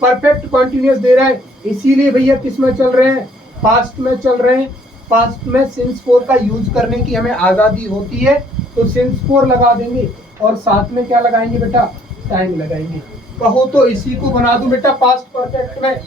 परफेक्ट कॉन्टिन्यूअस दे रहा है, इसीलिए भैया किस में चल रहे हैं? पास्ट में चल रहे हैं। पास्ट में सिंस फोर का यूज करने की हमें आजादी होती है, तो सिंस फोर लगा देंगे और साथ में क्या लगाएंगे बेटा? टाइम लगाएंगे। कहो तो इसी को बना दूं बेटा पास्ट परफेक्ट में?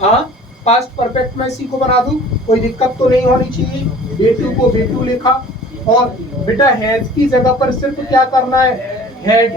हाँ, पास्ट परफेक्ट में इसी को बना दूं, कोई दिक्कत तो नहीं होनी चाहिए। बेटू को बेटू लिखा, और बेटा हैज की जगह पर सिर्फ क्या करना है? हैड।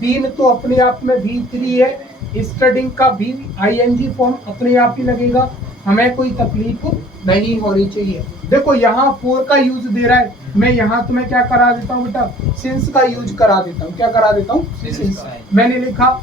बीन तो अपने आप में V3 है, स्टडिंग का भी आईएनजी फॉर्म अपने आप ही लगेगा, हमें कोई तकलीफ नहीं होनी चाहिए। देखो यहाँ फोर का यूज दे रहा है, मैं यहाँ तुम्हें क्या करा देता हूँ बेटा? सिंस का यूज करा देता हूँ। क्या करा देता हूँ? सिंस। मैंने लिखा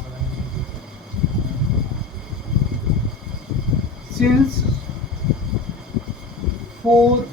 सिंस 4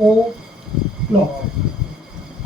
o'clock।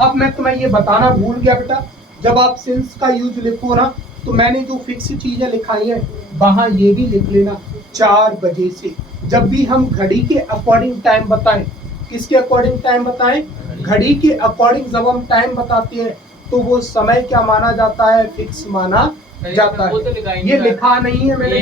अब मैं तुम्हें ये बताना भूल गया बेटा, जब आप सिंस का यूज लिखो ना, तो मैंने जो फिक्स चीजें लिखाई है वहां ये भी लिख लेना 4 बजे से। जब भी हम घड़ी के अकॉर्डिंग टाइम बताएं, किसके अकॉर्डिंग टाइम बताएं? घड़ी के अकॉर्डिंग जब हम टाइम बताते हैं तो वो समय क्या माना जाता है? फिक्स माना जाता है। ये लिखा नहीं है मैंने,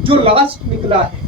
जो लास्ट निकला है।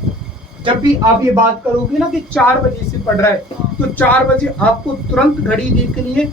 जब भी आप ये बात करोगे ना कि 4 बजे से पढ़ रहा है, तो 4 बजे आपको तुरंत घड़ी देखनी है।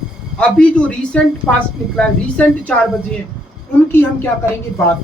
अभी जो रीसेंट पास्ट निकला है, रीसेंट 4 बजे है, उनकी हम क्या करेंगे? बात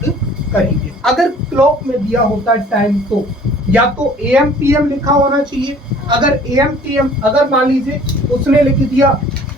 करेंगे। अगर क्लॉक में दिया होता है टाइम, तो या तो AM PM लिखा होना चाहिए। अगर AM PM, अगर मान लीजिए उसने लिख दिया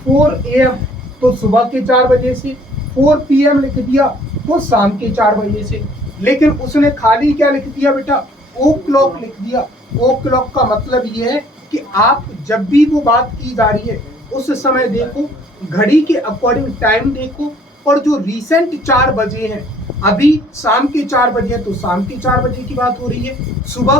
4 AM, तो सुबह के 4 बजे से, 4 PM लिख दिया तो शाम के 4 बजे से। लेकिन उसने खाली क्या लिख दिया बेटा? ओ क्लॉक लिख दिया। ओ क्लॉक का मतलब ये है कि आप जब भी वो बात की जा रही है उस समय देखो, घड़ी के अकॉर्डिंग टाइम देखो, और जो रिसेंट 4 बजे हैं, अभी शाम के 4 बजे है तो शाम के 4 बजे की बात हो रही है, सुबह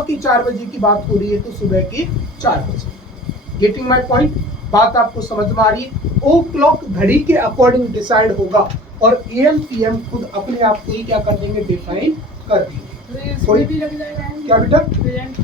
के 4 बजे की बात हो रही है तो सुबह के 4 बजे। Getting my point? बात आपको समझ में आ रही है? ओ क्लॉक घड़ी के अकॉर्डिंग डिसाइड होगा, और AM PM खुद अपने आप को ही क्या कर देंगे? डिफाइन कर देंगे। कोई भी लग जाएगा क्या बेटा? प्रेजेंट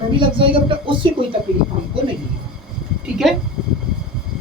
में भी लग जाएगा बेटा, उससे कोई तकलीफ हमको नहीं है। ठीक है,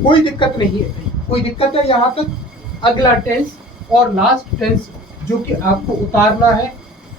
कोई दिक्कत नहीं है। कोई दिक्कत है यहाँ तक? अगला टेंस और लास्ट टेंस जो कि आपको उतारना है,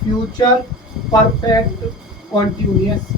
future perfect continuous.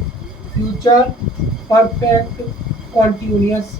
Future perfect continuous.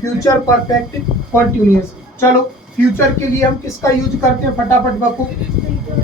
Future perfect continuous. चलो, फ्यूचर के लिए हम किसका यूज करते हैं? फटाफट बको,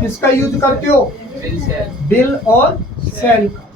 किसका यूज करते हो? बिल और सेल का।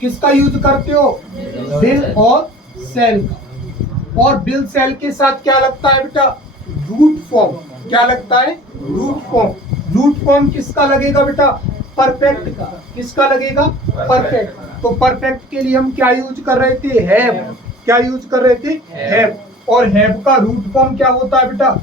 किसका यूज करते हो? बिल और सेल का। और बिल सेल के साथ क्या लगता है बेटा? Root form. क्या लगता है? Root form. रूट फॉर्म किसका लगेगा बेटा? परफेक्ट का। किसका लगेगा? परफेक्ट। तो परफेक्ट के लिए हम क्या यूज कर रहे थे? हैव। क्या यूज कर रहे थे? हैव। और हैव का रूट फॉर्म क्या होता है बेटा?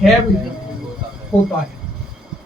हैव होता है।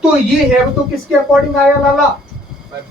तो ये हैव तो किसके अकॉर्डिंग आया लाला?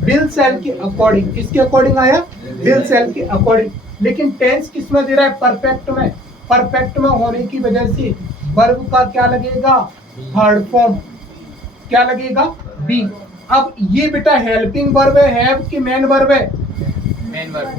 बिल सेल के अकॉर्डिंग। किसके अकॉर्डिंग आया? बिल सेल के अकॉर्डिंग। लेकिन टेंस किसमें दे रहा है? परफेक्ट में। परफेक्ट में होने की वजह से वर्ब का क्या लगेगा? Third form. क्या लगेगा? बी। अब ये बेटा हेल्पिंग वर्ब है, हैव की मेन वर्ब है?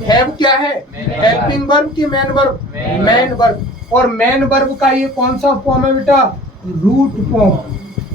हैव क्या है? हेल्पिंग वर्ब की मेन वर्ब? Main verb. और मेन वर्ब का ये कौन सा फॉर्म है बेटा? Root form.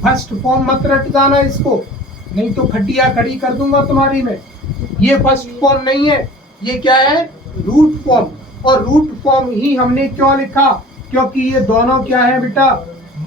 फर्स्ट फॉर्म मत रट जाना इसको, नहीं तो खटिया खड़ी कर दूंगा तुम्हारी में। ये फर्स्ट फॉर्म नहीं है, ये क्या है, रूट फॉर्म। और रूट फॉर्म ही हमने क्यों लिखा, क्योंकि ये दोनों क्या है बेटा,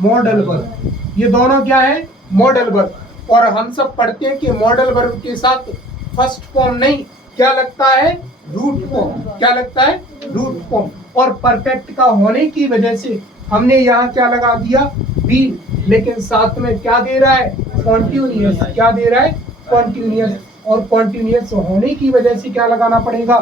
मॉडल वर्ब। ये दोनों क्या है, मॉडल वर्ब। और हम सब पढ़ते हैं कि मॉडल वर्ब के साथ फर्स्ट फॉर्म नहीं, क्या लगता है, रूट फॉर्म। क्या लगता है, रूट फॉर्म। और परफेक्ट का होने की वजह से हमने यहाँ क्या लगा दिया, बीन। लेकिन साथ में क्या दे रहा है, कॉन्टिन्यूअस। क्या दे रहा है, कॉन्टिन्यूअस। और कॉन्टिन्यूअस होने की वजह से क्या लगाना पड़ेगा,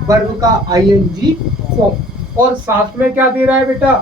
वर्ब का आईएनजी फॉर्म। और साथ में क्या दे रहा है बेटा,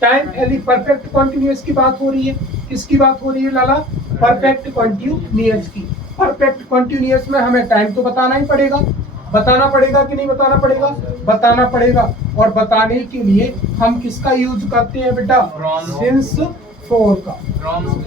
टाइम। यानी परफेक्ट कॉन्टिन्यूअस की बात हो रही है। किसकी बात हो रही है लाला, परफेक्ट कॉन्टिन्यूअस की। परफेक्ट कॉन्टिन्यूअस में हमें टाइम तो बताना ही पड़ेगा। बताना पड़ेगा कि नहीं बताना पड़ेगा, बताना पड़ेगा। और बताने के लिए हम किसका यूज करते हैं बेटा, सिंस फोर का।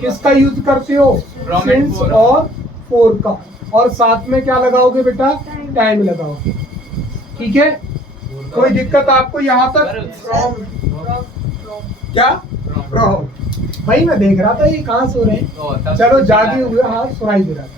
किसका यूज करते हो, सिंस और फोर का। और साथ में क्या लगाओगे बेटा, टाइम लगाओगे। ठीक है, कोई दिक्कत आपको यहाँ तक, क्या, फ्रॉम। भाई मैं देख रहा था ये कहाँ सो रहे हैं, चलो जागे हुए हाँ सुनाई दे रहा था।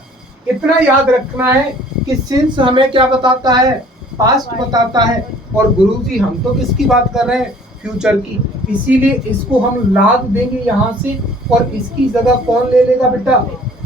इतना याद रखना है कि सिंस हमें क्या बताता है, पास्ट बताता है। और गुरुजी हम तो किसकी बात कर रहे हैं, फ्यूचर की। इसीलिए इसको हम लाद देंगे यहाँ से, और इसकी जगह कौन ले लेगा बेटा,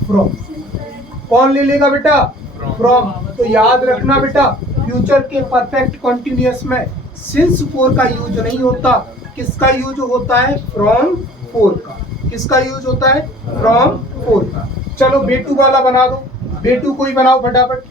फ्रॉम। कौन ले लेगा बेटा, फ्रॉम। तो याद रखना बेटा, फ्यूचर के परफेक्ट कॉन्टिन्यूअस में सिंस फोर का यूज नहीं होता। किसका यूज होता है, फ्रॉम फोर का। किसका यूज होता है, फ्रॉम फोर का। चलो बेटू वाला बना दो, बेटू कोई बनाओ फटाफट,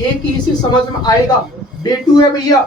एक ही से समझ में आएगा। बेटू है भैया।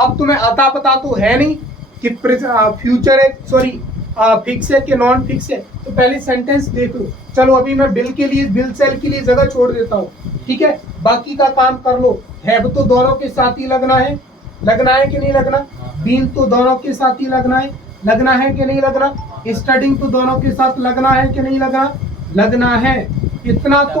अब तुम्हें अता पता तो है नहीं कि फ्यूचर है, सॉरी फिक्स है कि नॉन फिक्स है। तो पहले सेंटेंस देख लो। चलो अभी मैं बिल के लिए, बिल सेल के लिए जगह छोड़ देता हूँ, ठीक है, बाकी का काम कर लो। हैव तो दोनों के साथ ही लगना है, लगना है कि नहीं लगना। बीन तो दोनों के साथ ही लगना है, लगना है कि नहीं लगना। स्टडिंग तो दोनों के साथ लगना है कि नहीं लगना, लगना है। इतना तो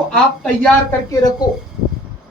आप तैयार करके रखो।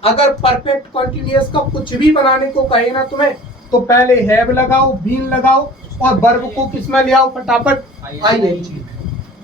अगर परफेक्ट कॉन्टिन्यूअस का कुछ भी बनाने को कहे ना तुम्हें, तो पहले हैव लगाओ, बीन लगाओ, और वर्ब को किसमें ले आओ फटाफट, आईएनजी।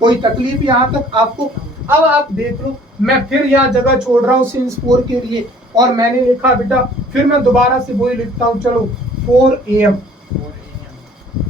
कोई तकलीफ यहाँ तक आपको। अब आप देख लो, मैं फिर यहाँ जगह छोड़ रहा हूँ सिंस फोर के लिए, और मैंने लिखा बेटा, फिर मैं दोबारा से वही लिखता हूँ। चलो 4 AM।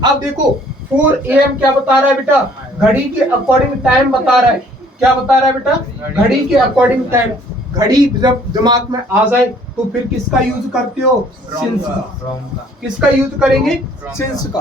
अब देखो 4 AM क्या बता रहा है बेटा, घड़ी के अकॉर्डिंग टाइम बता रहा है। क्या बता रहा है बेटा, घड़ी के अकॉर्डिंग टाइम। घड़ी जब दिमाग में आ जाए तो फिर किसका यूज करते हो, सिंस का। किसका यूज करेंगे, सिंस का।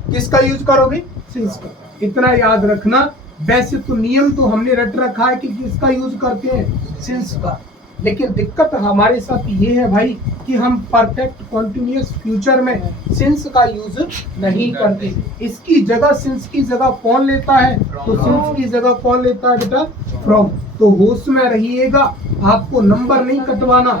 किसका यूज करोगे, सिंस का। इतना याद रखना। वैसे तो नियम तो हमने रट रखा है कि किसका यूज करते हैं, सिंस का। लेकिन दिक्कत हमारे साथ ये है भाई कि हम परफेक्ट कॉन्टिन्यूअस फ्यूचर में सिंस का यूज नहीं करते। इसकी जगह, सिंस की जगह कौन लेता है, तो सिंस की जगह कौन लेता है बेटा, फ्रॉम। तो होश में रहिएगा, आपको नंबर नहीं कटवाना।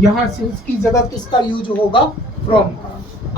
यहाँ सिंस की जगह किसका यूज होगा, फ्रॉम।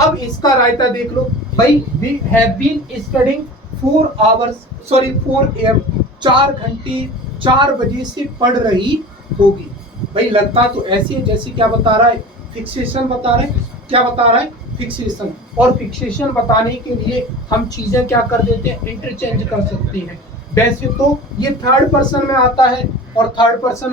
अब इसका रायता देख लो भाई, we have been studying 4 hours, sorry 4 AM, 4 घंटे 4 बजे से पढ़ रही होगी। भाई लगता तो ऐसे है जैसे क्या बता रहा है, फिक्सेशन बता रहा है। क्या बता रहा है, फिक्सेशन। और फिक्सेशन बताने के लिए हम चीजें क्या कर देते हैं, इंटरचेंज कर सकते हैं। वैसे तो ये थर्ड पर्सन में आता है, और थर्ड पर्सन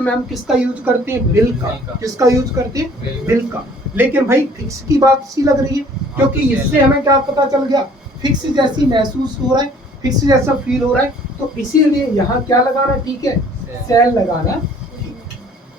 में हम किसका यूज करते हैं, बिल का। किसका यूज करते हैं, बिल का। लेकिन भाई फिक्स की बात सी लग रही है, क्योंकि इससे हमें क्या पता चल गया, फिक्स जैसी महसूस हो रहा है, फिक्स जैसा फील हो रहा है। तो इसीलिए यहाँ क्या लगाना ठीक है, सेल लगाना।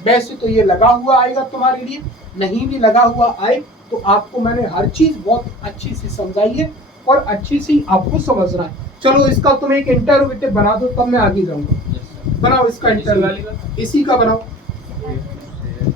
वैसे तो ये लगा हुआ आएगा तुम्हारे लिए, नहीं भी लगा हुआ आए तो आपको मैंने हर चीज बहुत अच्छी से समझाई है, और अच्छी सी आपको समझना है। चलो इसका तुम एक इंटरोगेटिव बना दो, तब मैं आगे जाऊंगा। बनाओ इसका इंटरोगेटिव, इसी का बनाओ।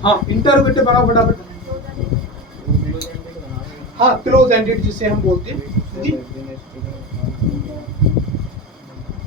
हाँ इंटरोगेटिव बनाओ फटाफट। हाँ क्लोज एंडेड जिसे हम बोलते हैं जी।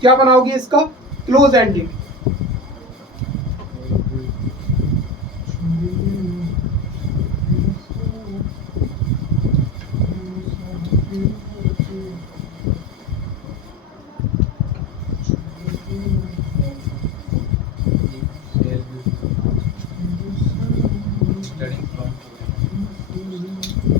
क्या बनाओगे इसका, क्लोज एंडेड।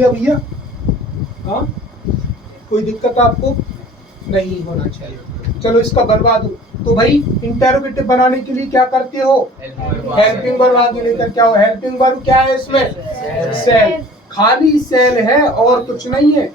लिया भैया? हाँ, कोई दिक्कत आपको नहीं होना चाहिए। चलो इसका बनवा दो। तो भाई इंटरोगेटिव बनाने के लिए क्या करते हो? हेल्पिंग वर्ब आगे लेकर क्या हो? हेल्पिंग वर्ब क्या है इसमें? सेल। खाली सेल है और कुछ नहीं है,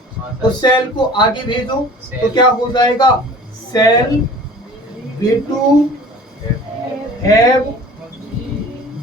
तो सेल को आगे भेजो तो क्या हो जाएगा? Shall Betu have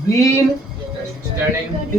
been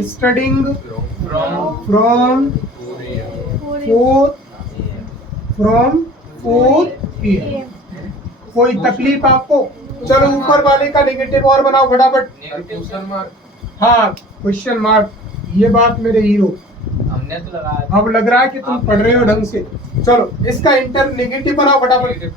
studying from 4 PM। कोई तकलीफ आपको? चलो ऊपर वाले का नेगेटिव और बनाओ फटाफट। हाँ, क्वेश्चन मार्क। ये बात मेरे हीरो, हमने तो लगाया। अब लग रहा है कि तुम पढ़ रहे हो ढंग से। चलो इसका इंटर नेगेटिव बनाओ फटाफट।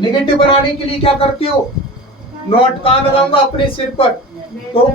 नेगेटिव बनाने के लिए क्या करते हो? नोट कहाँ लगाऊंगा? अपने सिर पर। तो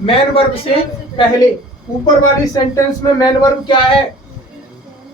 मेन वर्ब से पहले ऊपर वाली सेंटेंस में मेन वर्ब क्या है?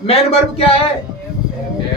मेन वर्ब क्या है?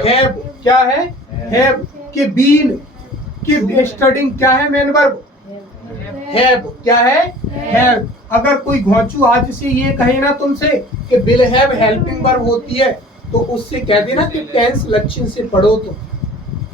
हैव। क्या है? हैव। कि बीन कि स्टडिंग क्या है? Main verb have. क्या है? हैव। अगर कोई घोंचू आज से ये कहे ना तुमसे कि विल हैव हेल्पिंग वर्ब होती है, तो उससे कह देना कि टेंस लक्षण से पढ़ो। तो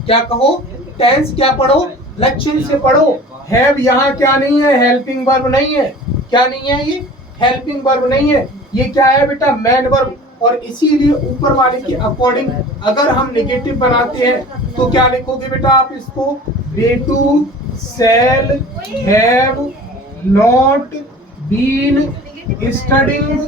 क्या कहो? टेंस क्या पढ़ो? लक्षण से पढ़ो। हैव यहाँ क्या नहीं है? हेल्पिंग वर्ब नहीं है। क्या नहीं है? ये हेल्पिंग वर्ब नहीं है। ये क्या है बेटा? Main verb. और इसीलिए ऊपर वाले के अकॉर्डिंग अगर हम नेगेटिव बनाते हैं तो क्या लिखोगे बेटा आप इसको? Betu shall have not been studying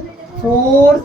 for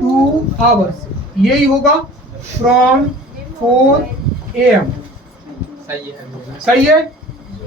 2 hours। यही होगा फ्रॉम 4 AM। सही है। सही है?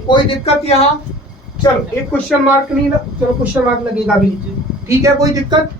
कोई दिक्कत यहाँ? चलो एक क्वेश्चन मार्क नहीं चलो क्वेश्चन मार्क लगेगा भी। ठीक है, कोई दिक्कत?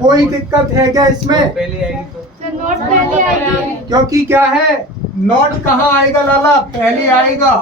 कोई दिक्कत है क्या इसमें? पहले आएगी तो नोट पहले आएगी। क्योंकि क्या है? नॉट कहाँ आएगा लाला? पहले आएगा।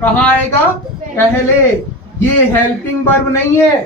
कहाँ आएगा? पहले। ये हेल्पिंग वर्ब नहीं है।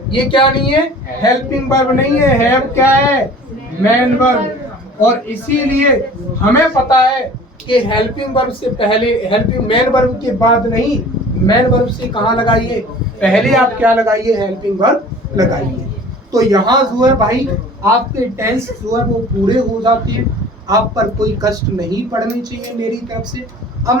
ये क्या नहीं है? हेल्पिंग वर्ब नहीं है। हैव क्या है? Main verb. और इसीलिए हमें पता है कि हेल्पिंग वर्ब से पहले, हेल्पिंग मेन वर्ब के बाद नहीं, मेन वर्ब से कहाँ लगाइए? पहले आप क्या लगाइए? हेल्पिंग वर्ब लगाइए। तो यहाँ जो है भाई आपके टेंस जो है वो पूरे हो जाते हैं। आप पर कोई कष्ट नहीं पड़ने चाहिए मेरी तरफ से। अब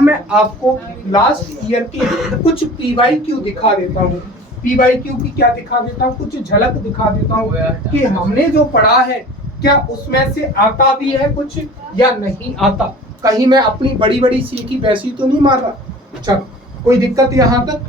मैं आपको लास्ट ईयर के कुछ PYQ दिखा देता हूँ। PYQ की क्या दिखा देता हूँ? कुछ झलक दिखा देता हूँ कि हमने जो पढ़ा है क्या उसमें से आता भी है कुछ या नहीं आता। कहीं मैं अपनी बड़ी बड़ी सीखी वैसी तो नहीं मार रहा। चलो कोई दिक्कत यहाँ तक?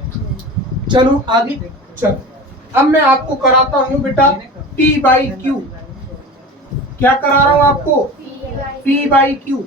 चलो आगे चलो। अब मैं आपको कराता हूँ बेटा PYQ। क्या करा रहा हूँ आपको? PYQ।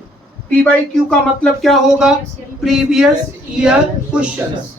PYQ का मतलब क्या होगा? Previous year questions.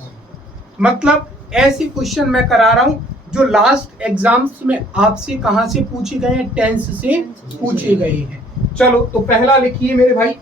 मतलब ऐसे क्वेश्चन मैं करा रहा हूँ जो लास्ट एग्जाम्स में आपसे कहां से पूछे गए हैं? टेंस से पूछे गए हैं। चलो तो पहला लिखिए मेरे भाई,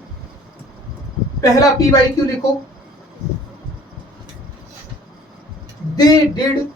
पहला PYQ लिखो। They did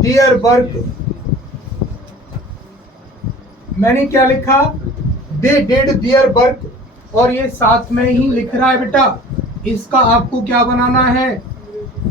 their work. मैंने क्या लिखा? They did their work. और ये साथ में ही लिख रहा है बेटा, इसका आपको क्या बनाना है?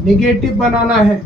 नेगेटिव बनाना है।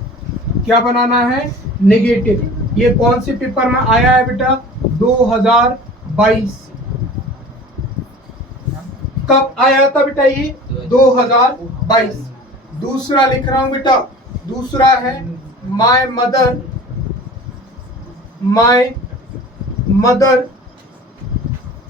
क्या बनाना है? नेगेटिव। ये कौन से पेपर में आया है बेटा? 2022। कब आया था बेटा ये? 2022। दूसरा लिख रहा हूं बेटा, दूसरा है my mother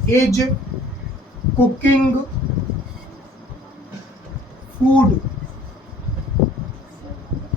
is cooking food.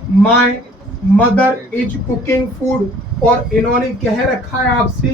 My mother is cooking food. और इन्होंने कह रखा है आपसे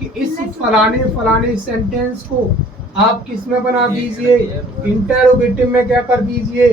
कि इस फलाने सेंटेंस को आप किस में बना दीजिए? इंटरोगेटिव में क्या कर दीजिए?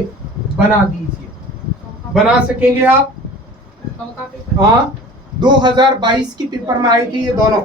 बना दीजिए। बना सकेंगे आप? हाँ, 2022 के पेपर में आए थे ये दोनों।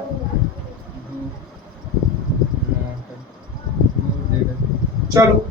चलो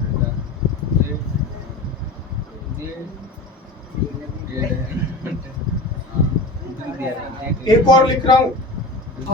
एक और लिख रहा हूं।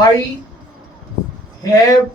I have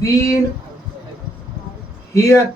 been here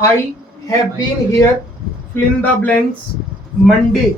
I have been here, fill in the blanks, Monday.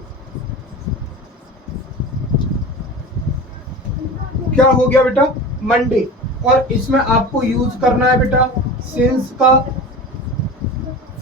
क्या हो गया बेटा? मंडे। और इसमें आपको यूज करना है बेटा सिंस का,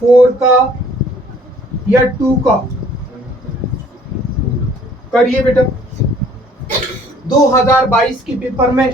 फॉर का या टू का। करिए बेटा। 2022 के पेपर में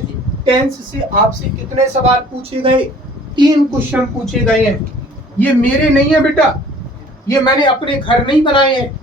टेंस से आपसे कितने सवाल पूछे गए? 3 क्वेश्चन पूछे गए हैं। ये मेरे नहीं है बेटा, ये मैंने अपने घर नहीं बनाए हैं।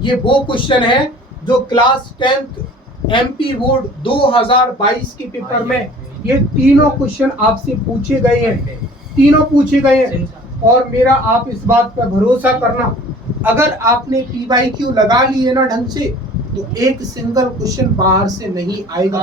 ये वो क्वेश्चन है जो क्लास 10th एमपी बोर्ड 2022 के पेपर में ये तीनों क्वेश्चन आपसे पूछे गए हैं, तीनों पूछे गए हैं। और मेरा आप इस बात पर भरोसा करना, अगर आपने PYQ लगा लिए ना ढंग से, तो एक सिंगल क्वेश्चन बाहर से नहीं आएगा।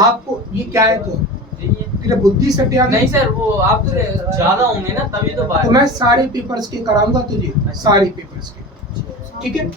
आपको ये क्या है? तो तेरे बुद्धि से नहीं सर, वो आप तो ज्यादा होंगे ना तभी तो बात। तो मैं सारे पेपर्स के कराऊंगा तुझे, सारे पेपर्स के, ठीक है।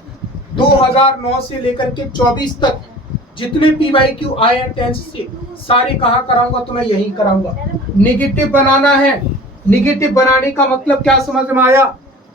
2009 से लेकर के 24 तक जितने PYQ आए हैं टेंस से, सारे कहाँ कराऊंगा? तो मैं यही कराऊंगा। नेगेटिव बनाना है। नेगेटिव बनाने का मतलब क्या समझ में आया?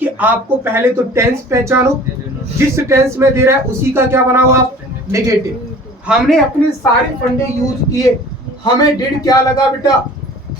कि आपको पहले तो टेंस पहचानो, जिस टेंस में दे रहा है उसी का क्या बनाओ आप? नेगेटिव। हमने अपने सारे फंडे यूज किए। हमें डिड क्या लगा बेटा?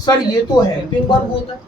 सर ये तो हेल्पिंग वर्ब होता है।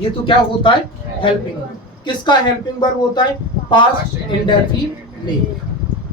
ये तो क्या होता है? हेल्पिंग। किसका हेल्पिंग वर्ब होता है? Past indefinite.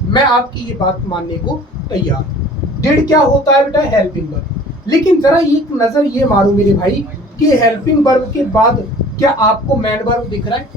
मैं आपकी ये बात मानने को तैयार हूं। डिड क्या होता है बेटा? Helping verb. लेकिन जरा एक नजर ये मारो मेरे भाई कि हेल्पिंग वर्ब के बाद क्या आपको मैन वर्ब दिख रहा है?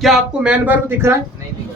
क्या आपको मैन वर्ब दिख रहा है?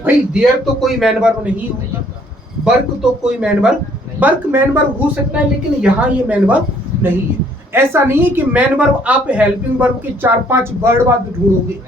भाई देयर तो कोई मैन वर्ब नहीं होता, वर्क तो कोई man verb, work man verb हो सकता है, लेकिन यहाँ ये मैन वर्ब नहीं है। ऐसा नहीं है कि मैन वर्ब आप हेल्पिंग वर्ब के 4-5 वर्ड बाद ढूंढोगे।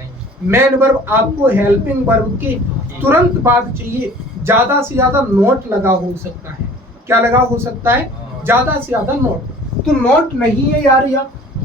मैन वर्ब आपको हेल्पिंग वर्ब के तुरंत बाद चाहिए। ज्यादा से ज्यादा नोट लगा हो सकता है। क्या लगा हो सकता है? ज्यादा से ज्यादा नोट। तो नोट नहीं है यार,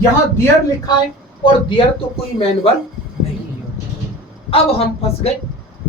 यहाँ देयर लिखा है और देयर तो कोई मैन वर्ब नहीं है। अब हम फंस गए,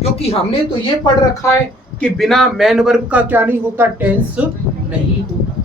क्योंकि हमने तो ये पढ़ रखा है कि बिना मैन वर्ब का क्या नहीं होता? टेंस नहीं होता।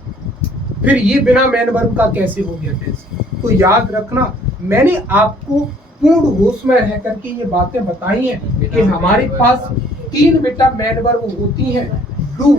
फिर ये बिना मैन वर्ब का कैसे हो गया टेंस? तो याद रखना, मैंने आपको पूर्ण होश में रह करके ये बातें बताई हैं कि हमारे पास 3 बेटा मैन वर्ब होती हैं। डू,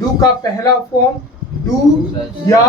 डू का पहला फॉर्म डू या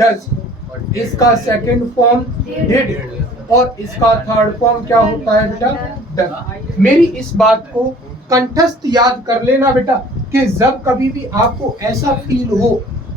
डज, इसका सेकंड फॉर्म डिड, और इसका थर्ड फॉर्म क्या होता है बेटा? डन। मेरी इस बात को कंठस्थ याद कर लेना बेटा कि जब कभी भी आपको ऐसा फील हो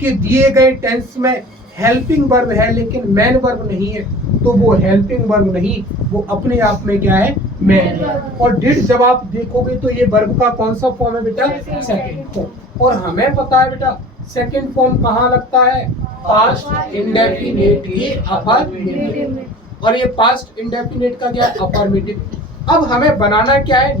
कि दिए गए टेंस में हेल्पिंग वर्ब है लेकिन मैन वर्ब नहीं है, तो वो हेल्पिंग वर्ब नहीं, वो अपने आप में क्या है? मैन है। और डिड जब आप देखोगे तो ये वर्ब का कौन सा फॉर्म है बेटा? Second form. और हमें पता है बेटा सेकंड फॉर्म कहाँ लगता है? पास्ट इंडेफिनिट के अफर्मेटिव। और ये पास्ट इंडेफिनिट का क्या है? अफर्मेटिव। अब हमें बनाना क्या है?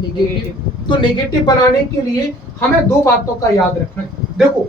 नेगेटिव। तो नेगेटिव बनाने के लिए हमें 2 बातों का याद रखना है। देखो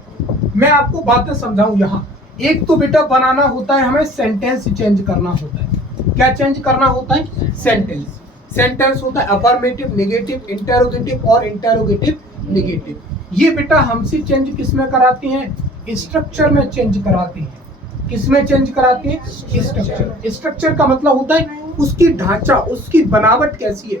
मैं आपको बातें समझाऊं यहाँ। एक तो बेटा बनाना होता है, हमें सेंटेंस चेंज करना होता है। क्या चेंज करना होता है? सेंटेंस। सेंटेंस होता है अफर्मेटिव, नेगेटिव, इंटेरोगेटिव और इंटेरोगेटिव नेगेटिव। ये बेटा हमसे चेंज किस में कराते हैं? स्ट्रक्चर में चेंज कराते हैं। किस में चेंज कराते हैं? स्ट्रक्चर। स्ट्रक्चर का मतलब होता है उसकी ढांचा, उसकी बनावट कैसी है,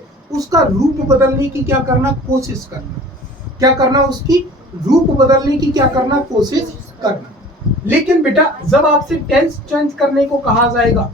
उसका रूप बदलने की क्या करना? कोशिश करना। क्या करना? उसकी रूप बदलने की क्या करना? कोशिश करना। लेकिन बेटा जब आपसे टेंस चेंज करने को कहा जाएगा,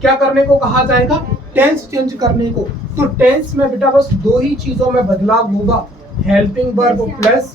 क्या करने को कहा जाएगा? टेंस चेंज करने को। तो टेंस में बेटा बस 2 ही चीजों में बदलाव होगा, हेल्पिंग वर्ब प्लस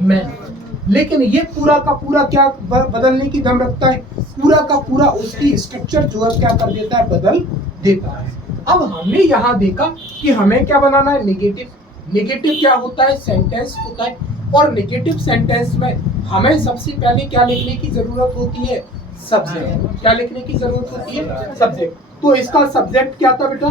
मैन। लेकिन ये पूरा का पूरा क्या बदलने की दम रखता है? पूरा का पूरा उसकी स्ट्रक्चर जो है क्या कर देता है? बदल देता है। अब हमने यहाँ देखा कि हमें क्या बनाना है? नेगेटिव। नेगेटिव क्या होता है? सेंटेंस होता है। और नेगेटिव सेंटेंस में हमें सबसे पहले क्या लिखने की जरूरत होती है? सब्जेक्ट। क्या लिखने की जरूरत होती है? सब्जेक्ट। तो इसका सब्जेक्ट क्या था बेटा?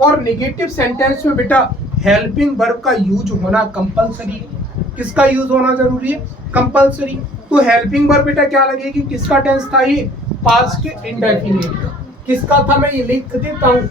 और नेगेटिव सेंटेंस में बेटा हेल्पिंग वर्ब का यूज होना कंपलसरी है। किसका यूज होना जरूरी है? कंपलसरी। तो हेल्पिंग वर्ब बेटा क्या लगेगी? किसका टेंस था ये? पास्ट इंडेफिनिट का। किसका था? मैं ये लिख देता हूँ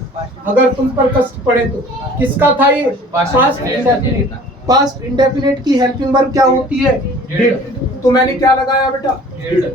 अगर तुम पर कष्ट पड़े तो। किसका था ये? Past indefinite. पास्ट इंडेफिनिट की हेल्पिंग वर्ब क्या होती है? डिड। तो मैंने क्या लगाया बेटा? डिड।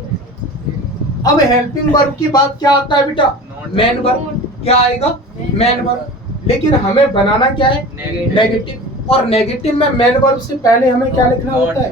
अब हेल्पिंग वर्ब के बाद क्या आता है बेटा? मैन वर्ब, क्या आएगा मैन वर्ब। लेकिन हमें बनाना क्या है नेगेटिव, और नेगेटिव में मैन वर्ब से पहले हमें क्या लिखना होता है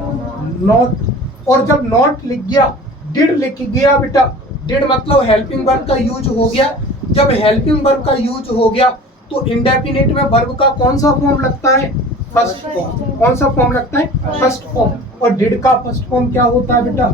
नॉट। और जब नॉट लिख गया, डिड लिख गया बेटा, डिड मतलब हेल्पिंग वर्ब का यूज हो गया। जब हेल्पिंग वर्ब का यूज हो गया तो इंडेफिनिट में वर्ब का कौन सा फॉर्म लगता है फर्स्ट फॉर्म। कौन सा फॉर्म लगता है फर्स्ट फॉर्म। और डिड का फर्स्ट फॉर्म क्या होता है बेटा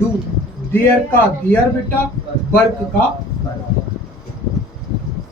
डू। देयर का देयर बेटा, वर्क का,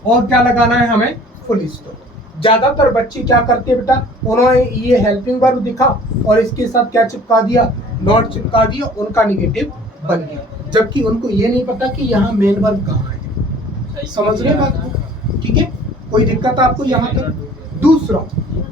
और क्या लगाना है हमें फुल स्टॉप। ज्यादातर बच्चे क्या करते हैं बेटा, उन्होंने ये हेल्पिंग वर्ब दिखा और इसके साथ क्या चिपका दिया नॉट चिपका दिया, उनका निगेटिव बन गया, जबकि उनको ये नहीं पता कि यहाँ मेन वर्ब कहाँ है। समझ रहे बात को, ठीक है, कोई दिक्कत आपको यहाँ तक।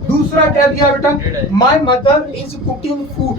दूसरा क्या दिया बेटा, my mother is cooking food.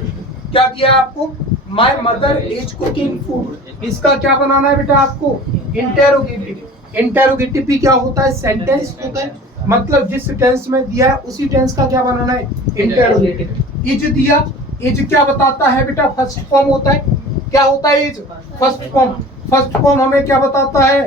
क्या दिया है आपको, my mother is cooking food. इसका क्या बनाना है बेटा आपको इंटेरोगेटिव। इंटेरोगेटिव भी क्या होता है सेंटेंस होता है, मतलब जिस टेंस में दिया है उसी टेंस का क्या बनाना है इंटेरोगेटिव। इज दिया, इज क्या बताता है बेटा फर्स्ट फॉर्म होता है। क्या होता है is first form. First form हमें क्या बताता है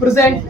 प्रेजेंट,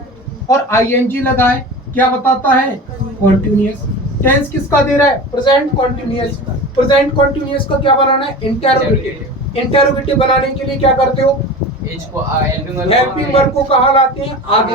और आईएनजी लगा है क्या बताता है कॉन्टिन्यूअस। टेंस किसका दे रहा है प्रेजेंट कॉन्टिन्यूअस। प्रेजेंट कॉन्टिन्यूअस का क्या बनाना है इंटेरोगेटिव। इंटेरोगेटिव बनाने के लिए क्या करते हो एज को हेल्पिंग वर्ब को कहाँ लाते हैं आगे।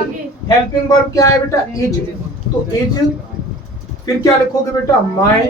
हेल्पिंग वर्ब क्या है बेटा इज, तो इज फिर क्या लिखोगे बेटा माय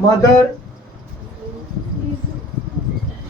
मदर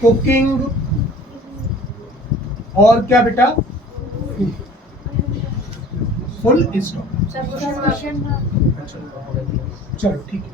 कुकिंग, और क्या बेटा फुल स्टॉप। चलो ठीक है,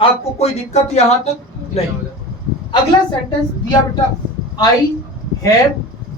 आपको कोई दिक्कत यहाँ तक नहीं। अगला सेंटेंस दिया बेटा I have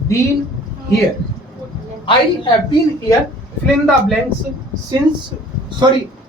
been here. I have been here, fill in the blanks since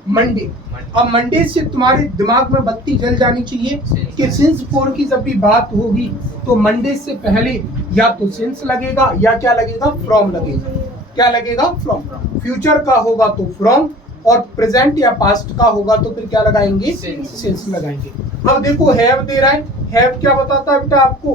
Monday. अब मंडे से तुम्हारे दिमाग में बत्ती जल जानी चाहिए कि सिंस 4 की जब भी बात होगी तो मंडे से पहले या तो सिंस लगेगा या क्या लगेगा फ्रॉम लगेगा। क्या लगेगा फ्रॉम। फ्यूचर का होगा तो फ्रॉम, और प्रेजेंट या पास्ट का होगा तो फिर क्या लगाएंगे सिंस लगाएंगे। अब देखो हैव दे रहा है, हैव क्या बताता है बेटा आपको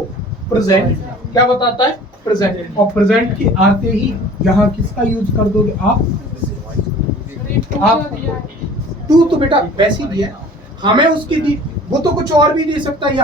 प्रेजेंट। क्या बताता है प्रेजेंट, और प्रेजेंट के आते ही यहाँ किसका यूज कर दोगे आप टू, तो बेटा वैसे ही दिया हमें उसकी दी, वो तो कुछ और भी दे सकता है।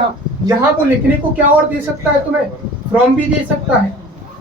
यहाँ को लिखने को क्या और दे सकता है तुम्हें फ्रॉम भी दे सकता है।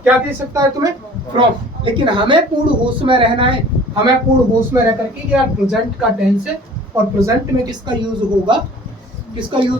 क्या दे सकता है तुम्हें फ्रॉम, लेकिन हमें पूर्ण होश में रहना है। हमें पूर्ण होश में रह करके यार प्रेजेंट का टेंस है और प्रेजेंट में किसका यूज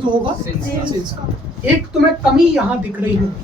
होगा सिंस का। एक तुम्हें कमी यहाँ दिख रही होगी।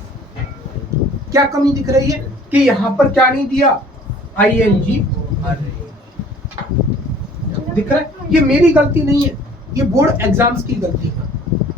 क्या कमी दिख रही है कि यहाँ पर क्या नहीं दिया आईएनजी दिख रहा है। ये मेरी गलती नहीं है, ये बोर्ड एग्जाम्स की गलती है।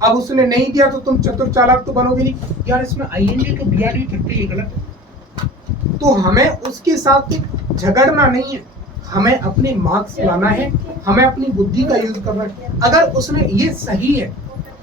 अब उसने नहीं दिया तो तुम चतुर चालाक तो बनोगे नहीं, यार इसमें आईएनजी तो दिया नहीं सकते, ये गलत है। तो हमें उसके साथ झगड़ना नहीं है, हमें अपने मार्क्स लाना है, हमें अपनी बुद्धि का यूज करना है। अगर उसने ये सही है,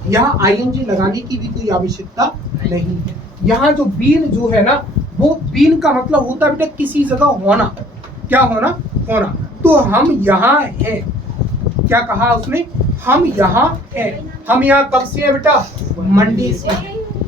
यहाँ आईएनजी लगाने की भी कोई आवश्यकता नहीं है। यहाँ जो बीन जो है ना, वो बीन का मतलब होता है बेटा किसी जगह होना। क्या होना तो हम यहाँ हैं। क्या कहा उसने, हम यहाँ हैं। हम यहाँ कब से हैं बेटा मंडे से।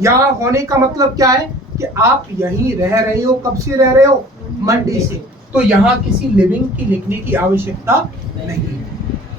यहाँ होने का मतलब क्या है कि आप यहीं रह रहे हो। कब से रह रहे हो मंडे से, तो यहाँ किसी लिविंग की लिखने की आवश्यकता नहीं है।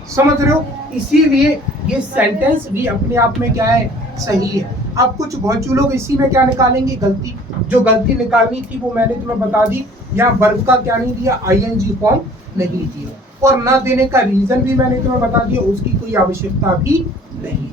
समझ रहे हो, इसीलिए ये सेंटेंस भी अपने आप में क्या है सही है। अब कुछ भोचू लोग इसी में क्या निकालेंगे गलती, जो गलती निकालनी थी वो मैंने तुम्हें बता दी। यहाँ वर्ब का क्या नहीं दिया आईएनजी फॉर्म नहीं दिया, और न देने का रीजन भी मैंने तुम्हें बता दिया, उसकी कोई आवश्यकता भी नहीं।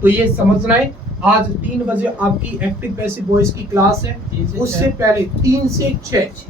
तो ये समझना है। आज 3 बजे आपकी एक्टिव पैसिव वॉइस की क्लास है, उससे पहले 3 से 6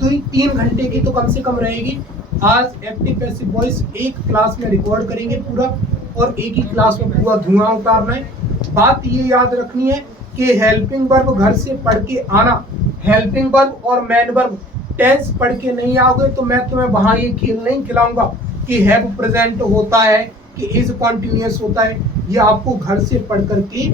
तो 3 घंटे की तो कम से कम रहेगी। आज एक्टिव पैसिव वॉइस एक क्लास में रिकॉर्ड करेंगे पूरा, और एक ही क्लास में पूरा धुआं उतारना है। बात ये याद रखनी है कि हेल्पिंग वर्ब घर से पढ़ के आना, हेल्पिंग वर्ब और मैन वर्ब टेंस पढ़ के नहीं आओगे तो मैं तुम्हें वहां ये खेल नहीं खिलाऊंगा कि हैव प्रेजेंट होता है कि इज कॉन्टिन्यूअस होता है। ये आपको घर से पढ़ करके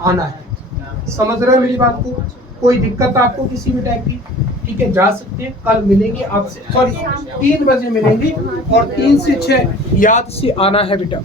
आना है। समझ रहे हो मेरी बात को, कोई दिक्कत आपको किसी भी टाइप की, ठीक है जा सकते हैं। कल मिलेंगे आपसे, 3 बजे मिलेंगे, और 3 से 6 याद से आना है बेटा।